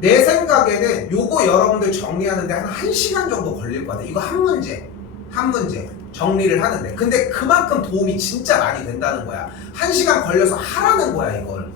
내 생각에는 요거 여러분들 정리하는데 한 1시간 정도 걸릴 것 같아. 이거 한 문제 정리를 하는데. 근데 그만큼 도움이 진짜 많이 된다는 거야. 1시간 걸려서 하라는 거야, 이걸.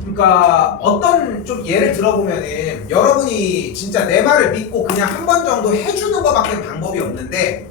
그러니까 어떤 좀 예를 들어보면은 여러분이 진짜 내 말을 믿고 그냥 한 번 정도 해주는 것밖에 방법이 없는데,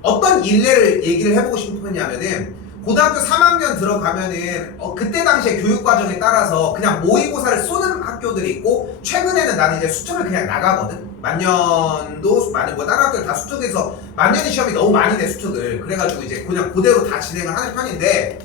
어떤 일례를 얘기를 해보고 싶으냐면은 고등학교 3학년 들어가면은 그때 당시에 교육과정에 따라서 그냥 모의고사를 쏘는 학교들이 있고, 최근에는 나는 이제 수특을 그냥 나가거든. 만년도 많은 거 다른 학교들 다 수특에서 만년이 시험이 너무 많이 돼, 수특을. 그래가지고 이제 그냥 그대로 다 진행을 하는 편인데,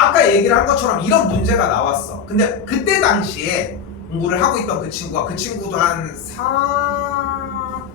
아까 얘기를 한 것처럼 이런 문제가 나왔어. 근데 그때 당시에 공부를 하고 있던 그 친구도 한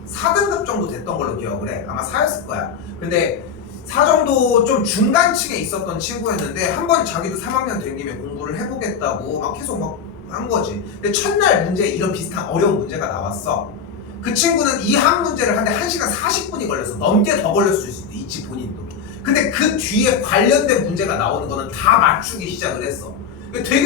4등급 정도 됐던 걸로 기억을 해. 아마 4였을 거야. 근데 4 정도 좀 중간층에 있었던 친구였는데, 한번 자기도 3학년 된 김에 공부를 해보겠다고 막 계속 막 한 거지. 근데 첫날 문제에 이런 비슷한 어려운 문제가 나왔어. 그 친구는 이 한 문제를 하는데 1시간 40분이 걸렸어. 넘게 더 걸렸을 수도 있지, 본인도. 근데 그 뒤에 관련된 문제가 나오는 거는 다 맞추기 시작을 했어. 되게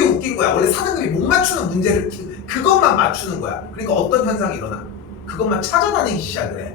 웃긴 거야. 원래 4등급이 못 맞추는 문제를 그것만 맞추는 거야. 그러니까 어떤 현상이 일어나? 그것만 찾아다니기 시작을 해.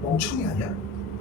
멍청이 아니야?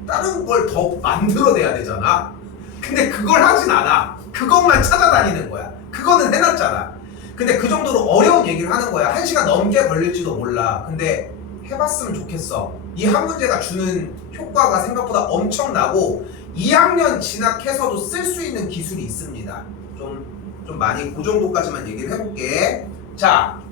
다른 걸 더 만들어내야 되잖아. 근데 그걸 하진 않아. 그것만 찾아다니는 거야. 그거는 해놨잖아. 근데 그 정도로 어려운 얘기를 하는 거야. 1시간 넘게 걸릴지도 몰라. 근데 해봤으면 좋겠어. 이 한 문제가 주는 효과가 생각보다 엄청나고, 2학년 진학해서도 쓸 수 있는 기술이 있습니다. 좀 많이 그 정도까지만 얘기를 해볼게. 자,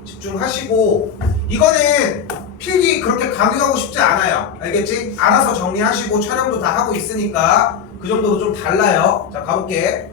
집중하시고, 이거는 필기 그렇게 강요하고 싶지 않아요. 알겠지? 알아서 정리하시고 촬영도 다 하고 있으니까 그 정도도 좀 달라요. 자, 가볼게.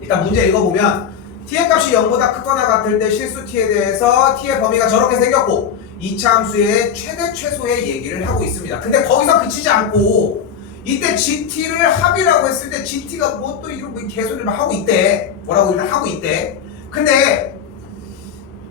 일단 문제 읽어보면, t의 값이 0보다 크거나 같을 때 실수 t에 대해서 t의 범위가 저렇게 생겼고, 2차 함수의 최대 최소의 얘기를 하고 있습니다. 근데 거기서 그치지 않고 이때 gt를 합이라고 했을 때 gt가 뭐 또 이런 개소리를 막 하고 있대. 뭐라고 일단 하고 있대. 근데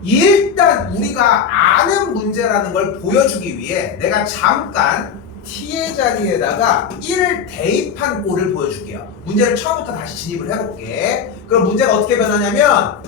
일단 우리가 아는 문제라는 걸 보여주기 위해 내가 잠깐 t의 자리에다가 1을 대입한 꼴을 보여줄게요. 문제를 처음부터 다시 진입을 해볼게. 그럼 문제가 어떻게 변하냐면,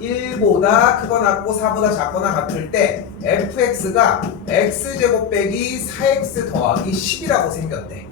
1보다 크거나 같고 4보다 작거나 같을 때 fx가 x제곱 빼기 4x 더하기 10이라고 생겼대.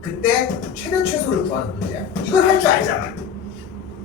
그때 최대 최소를 구하는 문제야. 이걸 할 줄 알잖아.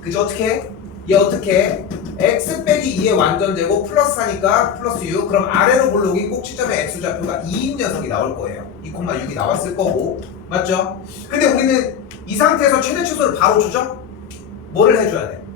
그죠? 어떻게 해? 얘 어떻게 해? x 빼기 2의 완전제곱 플러스 4니까 플러스 6. 그럼 아래로 볼록이 꼭지점의 x좌표가 2인 녀석이 나올 거예요. 2,6이 나왔을 거고. 맞죠? 근데 우리는 이 상태에서 최대 최소를 바로 주죠? 뭐를 해줘야 돼?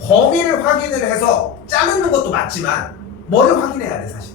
범위를 확인을 해서 자르는 것도 맞지만 뭐를 확인해야 돼, 사실?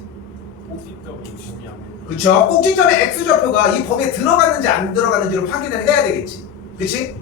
꼭지점이 중요하면. 그쵸? 꼭지점의 x좌표가 이 범위에 들어갔는지 안 들어갔는지를 확인을 해야 되겠지. 그치?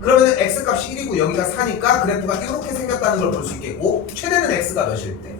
그러면은 x값이 1이고 여기가 4니까 그래프가 이렇게 생겼다는 걸 볼 수 있겠고, 최대는 x가 몇일 때?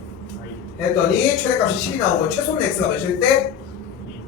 했더니 최대값이 10이 나오고 최소는 x가 몇일 때?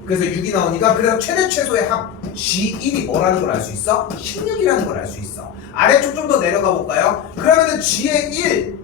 그래서 6이 나오니까, 그래서 최대 최소의 합 G1이 뭐라는 걸 알 수 있어? 16이라는 걸 알 수 있어. 아래쪽 좀 더 내려가 볼까요? 그러면은 G의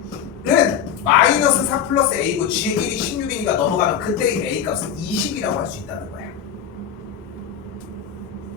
1은 마이너스 4 플러스 A고 G의 1이 16이니까 넘어가면 그때의 A 값은 20이라고 할 수 있다는 거야.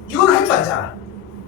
이건 할 줄 알잖아.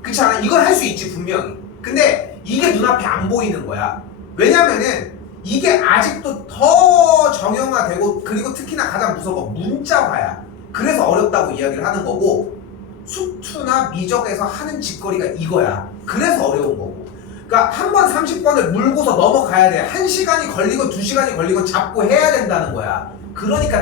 그렇지 않아? 이건 할 수 있지, 분명히. 근데 이게 눈앞에 안 보이는 거야. 왜냐면은 이게 아직도 더 정형화되고, 그리고 특히나 가장 무서운 건 문자화야. 그래서 어렵다고 이야기를 하는 거고, 수투나 미적에서 하는 짓거리가 이거야. 그래서 어려운 거고. 그러니까 한 번 30번을 물고서 넘어가야 돼. 1시간이 걸리고 2시간이 걸리고 잡고 해야 된다는 거야. 그러니까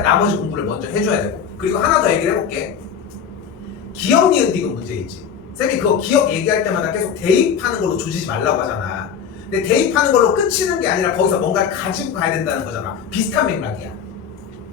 나머지 공부를 먼저 해줘야 되고. 그리고 하나 더 얘기를 해볼게. 기억, 니은, 디귿 문제 있지. 쌤이 그거 기억 얘기할 때마다 계속 대입하는 걸로 조지지 말라고 하잖아. 근데 대입하는 걸로 끝이는 게 아니라 거기서 뭔가를 가지고 가야 된다는 거잖아. 비슷한 맥락이야.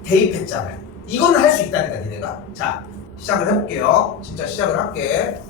대입했잖아요. 이거는 할 수 있다니까, 니네가. 자, 시작을 해볼게요. 진짜 시작을 할게.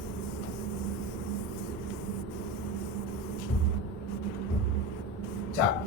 자,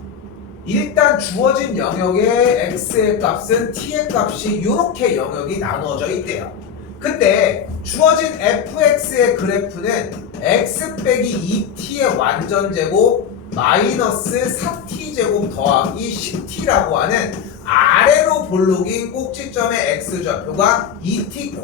일단 주어진 영역의 x의 값은 t의 값이 이렇게 영역이 나누어져 있대요. 근데 주어진 fx의 그래프는 x 빼기 2t의 완전제곱 마이너스 4t제곱 더하기 10t라고 하는 아래로 볼록인 꼭지점의 x좌표가 2t,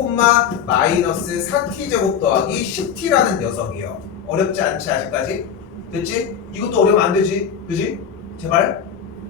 마이너스 4t제곱 더하기 10t라는 녀석이에요. 어렵지 않지 아직까지? 됐지? 이것도 어려우면 안 되지? 그지? 제발?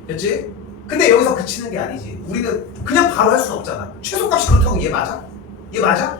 됐지? 근데 여기서 그치는 게 아니지. 우리는 그냥 바로 할 수는 없잖아. 최소값이 그렇다고 얘 맞아? 얘 맞아?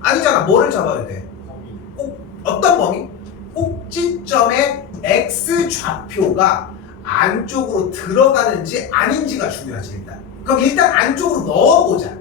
아니잖아. 뭐를 잡아야 돼? 범위. 꼭 어떤 범위? 꼭지점의 x좌표가 안쪽으로 들어가는지 아닌지가 중요하지 일단. 그럼 일단 안쪽으로 넣어보자.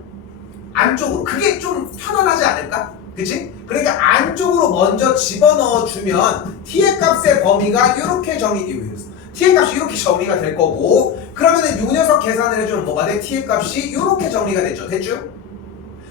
안쪽으로. 그게 좀 편안하지 않을까? 그치? 그러니까 안쪽으로 먼저 집어넣어주면 t의 값의 범위가 이렇게 t의 값이 이렇게 정리가 될 거고, 그러면은 요 녀석 계산을 해주면 뭐가 돼? t의 값이 이렇게 정리가 됐죠. 됐죠?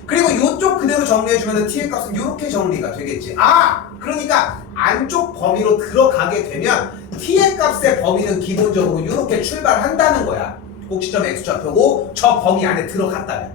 그리고 요쪽 그대로 정리해주면 t의 값은 이렇게 정리가 되겠지. 아! 그러니까 안쪽 범위로 들어가게 되면 t의 값의 범위는 기본적으로 이렇게 출발한다는 거야. 꼭지점 x좌표고 저 범위 안에 들어갔다면.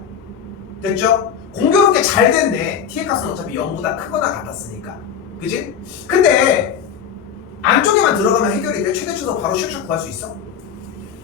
됐죠? 공교롭게 잘 됐네. t의 값은 어차피 0보다 크거나 같았으니까. 그지? 근데 안쪽에만 들어가면 해결이 돼? 최대치도 바로 슉슉 구할 수 있어?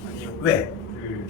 아니요. 왜? 그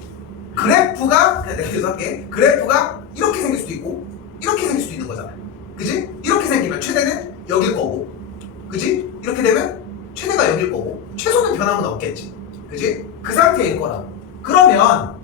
그래프가 그냥 내가 계속 할게. 그래프가 이렇게 생길 수도 있고 이렇게 생길 수도 있는 거잖아. 그지? 이렇게 생기면 최대는 여길 거고, 그지? 이렇게 되면 최대가 여길 거고 최소는 변함은 없겠지. 그지? 그 상태일 거라고. 그러면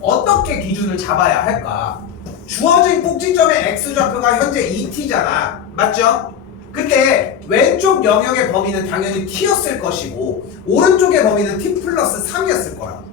어떻게 기준을 잡아야 할까? 주어진 꼭지점의 x좌표가 현재 2t잖아. 맞죠? 근데 왼쪽 영역의 범위는 당연히 t였을 것이고 오른쪽의 범위는 t 플러스 3이었을 거라고.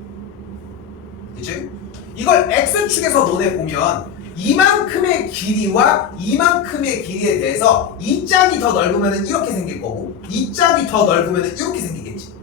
그치? 이걸 x축에서 논해보면 이만큼의 길이와 이만큼의 길이에 대해서 이 짝이 더 넓으면 이렇게 생길 거고 이 짝이 더 넓으면 이렇게 생기겠지.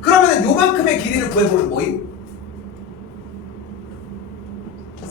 그러면 요만큼의 길이를 구해보면 뭐임?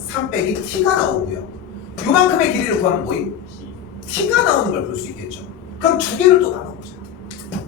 3 빼기 t가 나오고요. 요만큼의 길이를 구하면 뭐임? t가 나오는 걸 볼 수 있겠죠. 그럼 두 개를 또 나눠보자.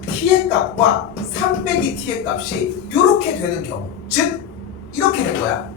t의 값과 3 빼기 t의 값이 이렇게 되는 경우, 즉 이렇게 된 거야.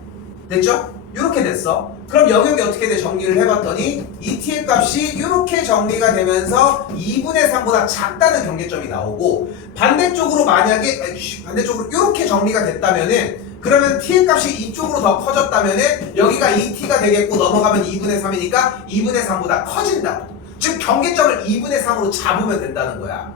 됐죠? 이렇게 됐어. 그럼 영역이 어떻게 돼? 정리를 해봤더니 이 t의 값이 이렇게 정리가 되면서 2분의 3보다 작다는 경계점이 나오고, 반대쪽으로 만약에 반대쪽으로 이렇게 정리가 됐다면은, 그러면 t의 값이 이쪽으로 더 커졌다면은 여기가 2t가 되겠고 넘어가면 2분의 3이니까 2분의 3보다 커진다. 즉 경계점을 2분의 3으로 잡으면 된다는 거야.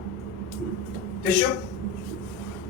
됐슈?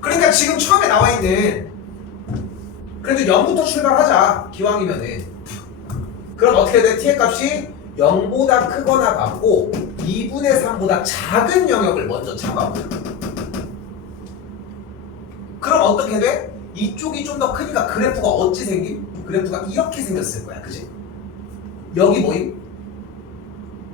그러니까 지금 처음에 나와 있는, 그래도 0부터 출발하자. 기왕이면은. 그럼 어떻게 돼? t의 값이 0보다 크거나 같고 2분의 3보다 작은 영역을 먼저 잡아보자. 그럼 어떻게 돼? 이쪽이 좀 더 크니까 그래프가 어찌 생김? 그래프가 이렇게 생겼을 거야. 그지? 여기 뭐임?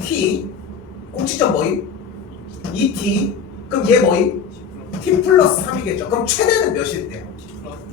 t. 꼭지점 뭐임? 2t. 그럼 얘 뭐임? t 플러스 3이겠죠. 그럼 최대는 몇일 때야?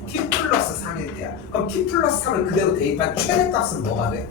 t 플러스 3일 때야. 그럼 t 플러스 3을 그대로 대입한 최대값은 뭐가 돼?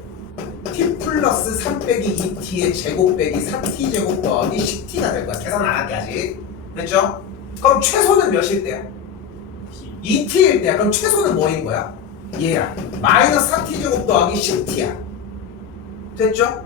t 플러스 3 빼기 2t의 제곱 빼기 4t 제곱 더하기 10t가 될 거야. 계산 안 할게 아직. 됐죠? 그럼 최소는 몇일 때야? 2t일 때야. 그럼 최소는 뭐인 거야? 얘야. 마이너스 4t 제곱 더하기 10t야. 됐죠?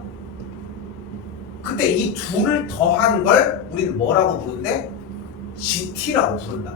그때 이 둘을 더한 걸 우리는 뭐라고 부른대? GT라고 부른다.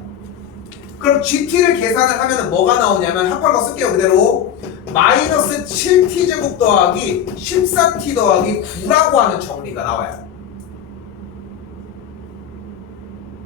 그럼 GT를 계산을 하면 뭐가 나오냐면 합한 거 쓸게요 그대로. 마이너스 7t 제곱 더하기 14t 더하기 9라고 하는 정리가 나와요.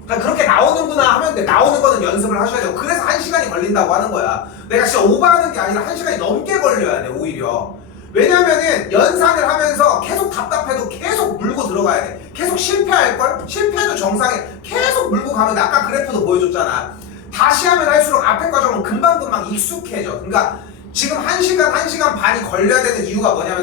그러니까 그렇게 나오는구나 하면 돼. 나오는 거는 연습을 하셔야 돼요. 그래서 1시간이 걸린다고 하는 거야. 내가 진짜 오버하는 게 아니라 1시간이 넘게 걸려야 돼 오히려. 왜냐면은 연산을 하면서 계속 답답해도 계속 물고 들어가야 돼. 계속 실패할걸? 실패도 정상에 계속 물고 가면 돼. 아까 그래프도 보여줬잖아. 다시 하면 할수록 앞에 과정은 금방금방 익숙해져. 그러니까 지금 1시간, 1시간 반이 걸려야 되는 이유가 뭐냐면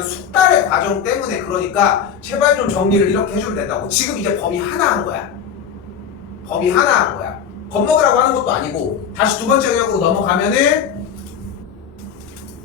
숙달의 과정 때문에. 그러니까 제발 좀 정리를 이렇게 해주면 된다고. 지금 이제 범위 하나 한 거야. 범위 하나 한 거야. 겁먹으라고 하는 것도 아니고. 다시 두 번째 영역으로 넘어가면은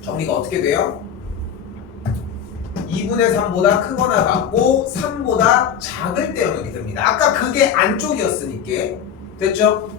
정리가 어떻게 돼요? 2분의 3보다 크거나 같고 3보다 작을 때 영역이 됩니다. 아까 그게 안쪽이었으니까 됐죠?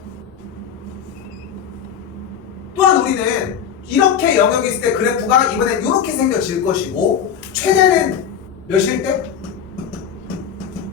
또한 우리는 이렇게 영역이 있을 때 그래프가 이번엔 이렇게 생겨질 것이고 최대는 몇일 때?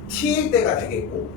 t일 때가 되겠고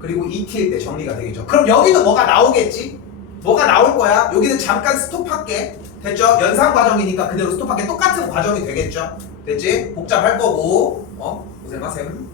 그리고 2t일 때 정리가 되겠죠. 그럼 여기도 뭐가 나오겠지? 뭐가 나올 거야? 여기는 잠깐 스톱할게. 됐죠? 연상 과정이니까 그대로 스톱할게. 똑같은 과정이 되겠죠? 됐지? 복잡할 거고 고생하셈.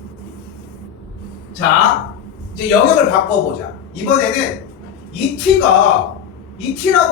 자 이제 영역을 바꿔보자. 이번에는 ET라고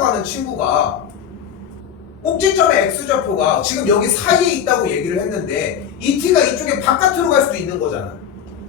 하는 친구가 꼭지점의 x좌표가 지금 여기 사이에 있다고 얘기를 했는데 ET가 이쪽에 바깥으로 갈 수도 있는 거잖아.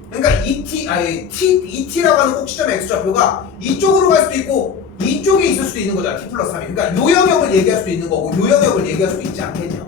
그러니까 ET라고 하는 꼭지점의 x좌표가 이쪽으로 갈 수도 있고 이쪽에 있을 수도 있는 거잖아. t 플러스 3이. 그러니까 요 영역을 얘기할 수도 있는 거고 요 영역을 얘기할 수도 있지 않겠냐.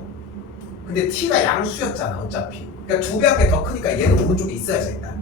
근데 t가 양수였잖아 어차피. 그러니까 두 배 한 개 더 크니까 얘는 오른쪽에 있어야지 일단.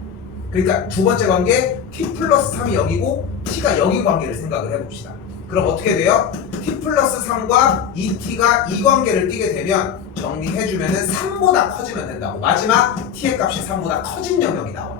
그러니까 두 번째 관계 t 플러스 3이 여기고 t가 여기 관계를 생각을 해봅시다. 그럼 어떻게 돼요? t 플러스 3과 2t가 이 관계를 띠게 되면 정리해주면은 3보다 커지면 된다고. 마지막 t의 값이 3보다 커진 영역이 나와.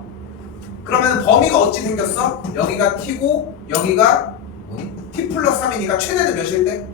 그러면 범위가 어찌 생겼어? 여기가 t고 여기가 뭐니? t 플러스 3이니까 최대는 몇일 때?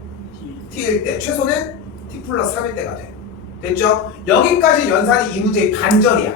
t일 때. 최소는 t 플러스 3일 때가 돼. 됐죠? 여기까지 연산이 이 문제의 반절이야.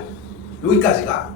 여기까지가.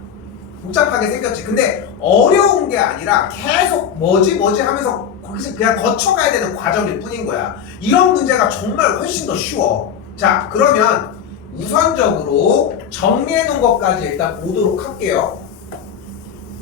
복잡하게 생겼지. 근데 어려운 게 아니라 계속 뭐지 하면서 그냥 거쳐가야 되는 과정일 뿐인 거야. 이런 문제가 정말 훨씬 더 쉬워. 자, 그러면 우선적으로 정리해 놓은 것까지 일단 보도록 할게요.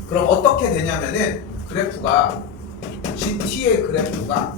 그럼 어떻게 되냐면은 그래프가 GT의 그래프가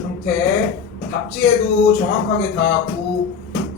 형태 답지에도 정확하게 다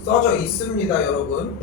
써져 있습니다, 여러분.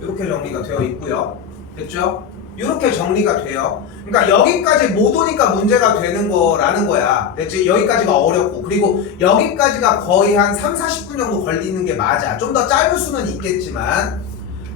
이렇게 정리가 되어 있고요. 됐죠? 이렇게 정리가 돼요. 그러니까 여기까지 못 오니까 문제가 되는 거라는 거야. 됐지? 여기까지가 어렵고 그리고 여기까지가 거의 한 3-40분 정도 걸리는 게 맞아. 좀 더 짧을 수는 있겠지만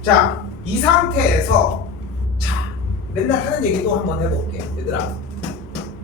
자, 이 상태에서 자, 맨날 하는 얘기도 한번 해볼게. 얘들아,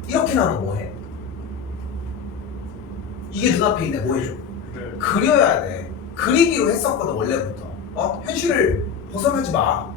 이렇게 나오면 뭐해? 이게 눈앞에 있네. 뭐 해줘? 그려야 돼. 그리기로 했었거든 원래부터. 현실을 벗어나지 마.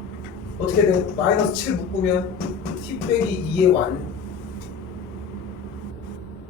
어떻게 돼? 마이너스 7 묶으면 t 빼기 2의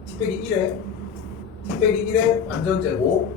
t 빼기 1의 완전제곱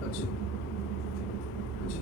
맞지?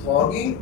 더하기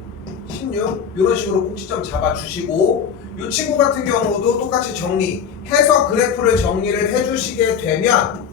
16 이런 식으로 꼭지점 잡아주시고 이 친구 같은 경우도 똑같이 정리해서 그래프를 정리를 해주시게 되면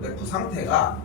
그래프 상태가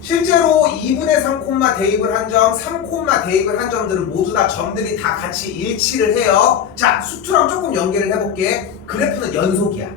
실제로 2분의 3 대입을 한 점, 3 대입을 한 점들은 모두 다 점들이 다 같이 일치를 해요. 자, 수투랑 조금 연계를 해볼게. 그래프는 연속이야.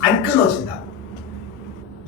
안 끊어진다.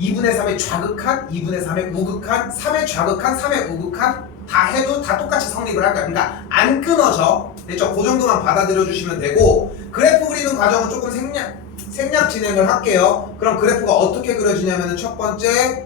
2분의 3의 좌극한, 2분의 3의 우극한, 3의 좌극한, 3의 우극한 다 해도 다 똑같이 성립을 할 거야. 그러니까 안 끊어져. 됐죠? 그 정도만 받아들여 주시면 되고 그래프 그리는 과정은 조금 생략 진행을 할게요. 그럼 그래프가 어떻게 그려지냐면은 첫 번째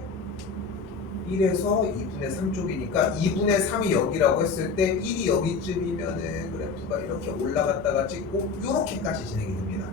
1에서 2분의 3 쪽이니까 2분의 3이 여기라고 했을 때 1이 여기쯤이면은 그래프가 이렇게 올라갔다가 찍고 요렇게까지 진행이 됩니다.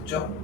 됐죠?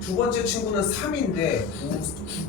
두 번째 친구는 3인데 9,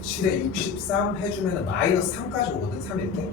7에 63 해주면은 마이너스 3까지 오거든. 3일 때.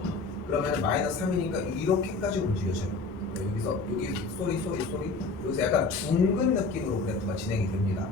그러면은 마이너스 3이니까 이렇게까지 움직여져요. 여기서 여기 소리 여기서 약간 둥근 느낌으로 그래프가 진행이 됩니다.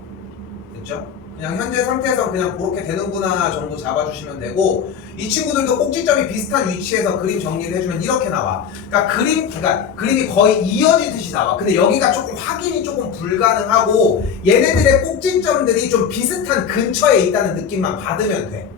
됐죠? 그냥 현재 상태에서 그냥 그렇게 되는구나 정도 잡아주시면 되고 이 친구들도 꼭지점이 비슷한 위치에서 그림 정리를 해주면 이렇게 나와. 그러니까 그림이 거의 이어지듯이 나와. 근데 여기가 조금 확인이 조금 불가능하고 얘네들의 꼭지점들이 좀 비슷한 근처에 있다는 느낌만 받으면 돼.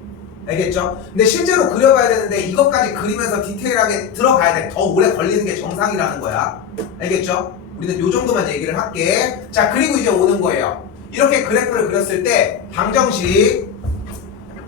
알겠죠? 근데 실제로 그려봐야 되는데 이것까지 그리면서 디테일하게 들어가야 돼. 더 오래 걸리는 게 정상이라는 거야. 알겠죠? 우리는 요 정도만 얘기를 할게. 자, 그리고 이제 오는 거예요. 이렇게 그래프를 그렸을 때 방정식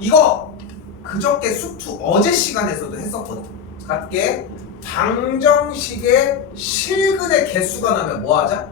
이거 그저께 수투 어제 시간에서도 했었거든. 같게 방정식의 실근의 개수가 나면 뭐 하자?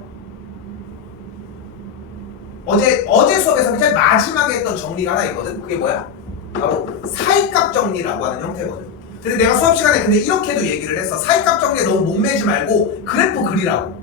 어제 수업에서 맨 마지막에 했던 정리가 하나 있거든. 그게 뭐야? 바로 사이값 정리라고 하는 형태거든. 근데 내가 수업 시간에 근데 이렇게도 얘기를 했어. 사이값 정리에 너무 목매지 말고 그래프 그리라고.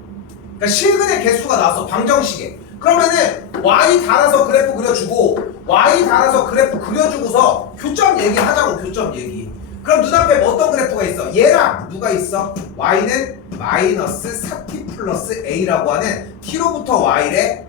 그러니까 실근의 개수가 나왔어. 방정식에. 그러면은 y 달아서 그래프 그려주고 y 달아서 그래프 그려주고서 교점 얘기하자고. 교점 얘기. 그럼 눈앞에 뭐 어떤 그래프가 있어? 얘랑 누가 있어? y는 마이너스 4t 플러스 a라고 하는 t로부터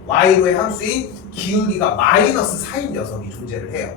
y로의 함수인 기울기가 마이너스 4인 녀석이 존재를 해요.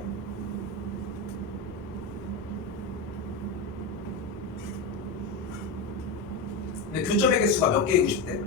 근데 교점의 개수가 몇 개이고 싶대?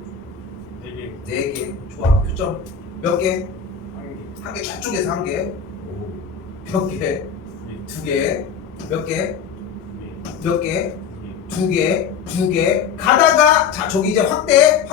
4개. 4개. 좋아. 교점 몇 개? 1개. 한 개. 저쪽에서 한 개. 몇 개? 2개. 몇 개? 몇 개? 2개. 2개. 가다가 자 저기 이제 확대.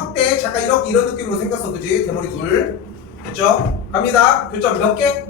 잠깐 이런 느낌으로 생겼어. 그지? 대머리 둘. 됐죠? 갑니다. 교점 몇 개?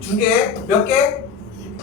2개. 몇 개?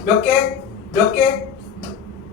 몇 개? 몇 개?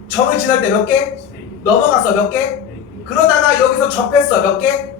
점을 지날 때 몇 개? 3개. 넘어갔어. 몇 개? 4개. 그러다가 여기서 접했어. 몇 개?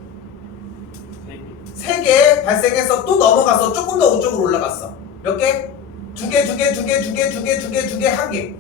3개. 3개 발생해서 또 넘어가서 조금 더 우쪽으로 올라갔어. 몇 개? 2개, 2개, 2개, 2개, 2개, 2개, 2개, 1개.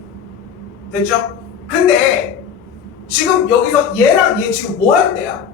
됐죠? 근데 지금 여기서 얘랑 얘 지금 뭐 할 때야?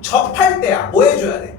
접할 때야. 뭐 해줘야 돼?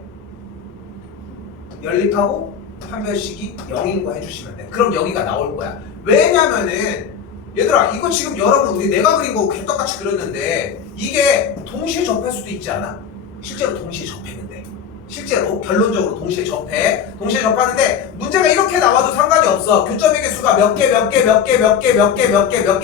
연립하고 판별식이 0인 거 해주시면 돼. 그럼 여기가 나올 거야. 왜냐면은 얘들아 이거 지금 여러분 우리 내가 그린 거 개떡같이 그렸는데 이게 동시에 접할 수도 있지 않아? 실제로 동시에 접했는데 실제로 결론적으로 동시에 접하는데 문제가 이렇게 나와도 상관이 없어. 교점의 개수가 몇 개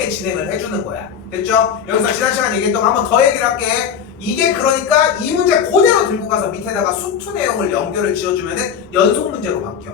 진행을 해주는 거야. 됐죠? 여기서 지난 시간 얘기했던 거 한 번 더 얘기를 할게. 이게 그러니까 이 문제 그대로 들고 가서 밑에다가 수투 내용을 연결을 지어주면은 연속 문제로 바뀌어.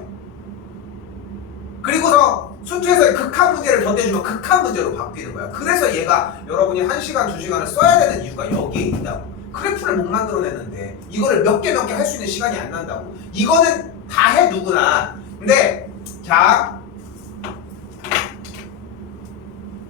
그리고서 수투에서 극한 문제를 덧대주면 극한 문제로 바뀌는 거야. 그래서 얘가 여러분이 1시간, 2시간을 써야 되는 이유가 여기에 있다고. 그래프를 못 만들어냈는데 이거를 몇 개 할 수 있는 시간이 안 난다고. 이거는 다 해 누구나. 근데 자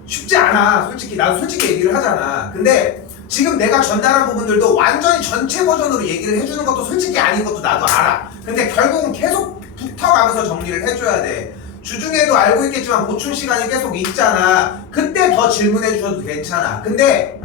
쉽지 않아. 솔직히 나도 솔직히 얘기를 하잖아. 근데 지금 내가 전달한 부분들도 완전히 전체 버전으로 얘기를 해주는 것도 솔직히 아닌 것도 나도 알아. 근데 결국은 계속 붙어가면서 정리를 해줘야 돼. 주중에도 알고 있겠지만 보충 시간이 계속 있잖아. 그때 더 질문해 주셔도 괜찮아. 근데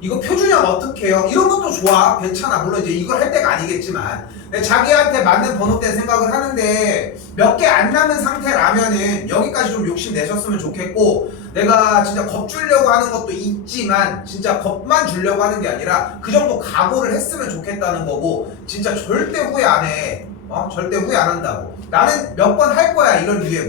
이거 표준형 어떻게 해요? 이런 것도 좋아. 괜찮아. 물론 이제 이걸 할 때가 아니겠지만 자기한테 맞는 번호대 생각을 하는데 몇 개 안 남은 상태라면은 여기까지 좀 욕심 내셨으면 좋겠고, 내가 진짜 겁주려고 하는 것도 있지만 진짜 겁만 주려고 하는 게 아니라 그 정도 각오를 했으면 좋겠다는 거고, 진짜 절대 후회 안 해. 절대 후회 안 한다고. 나는 몇 번 할 거야 이런 류의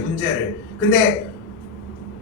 문제를. 근데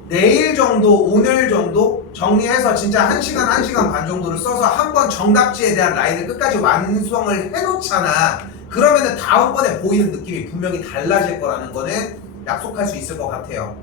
내일 정도, 오늘 정도 정리해서 진짜 1시간, 1시간 반 정도를 써서 한번 정답지에 대한 라인을 끝까지 완성을 해놓잖아. 그러면은 다음번에 보이는 느낌이 분명히 달라질 거라는 거는 약속할 수 있을 것 같아요.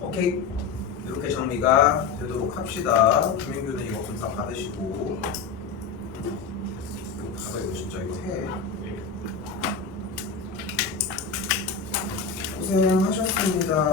오케이? 이렇게 정리가 되도록 합시다. 김민규는 이거 검사 받으시고. 이거 받아, 이거 진짜 이거 해. 고생하셨습니다.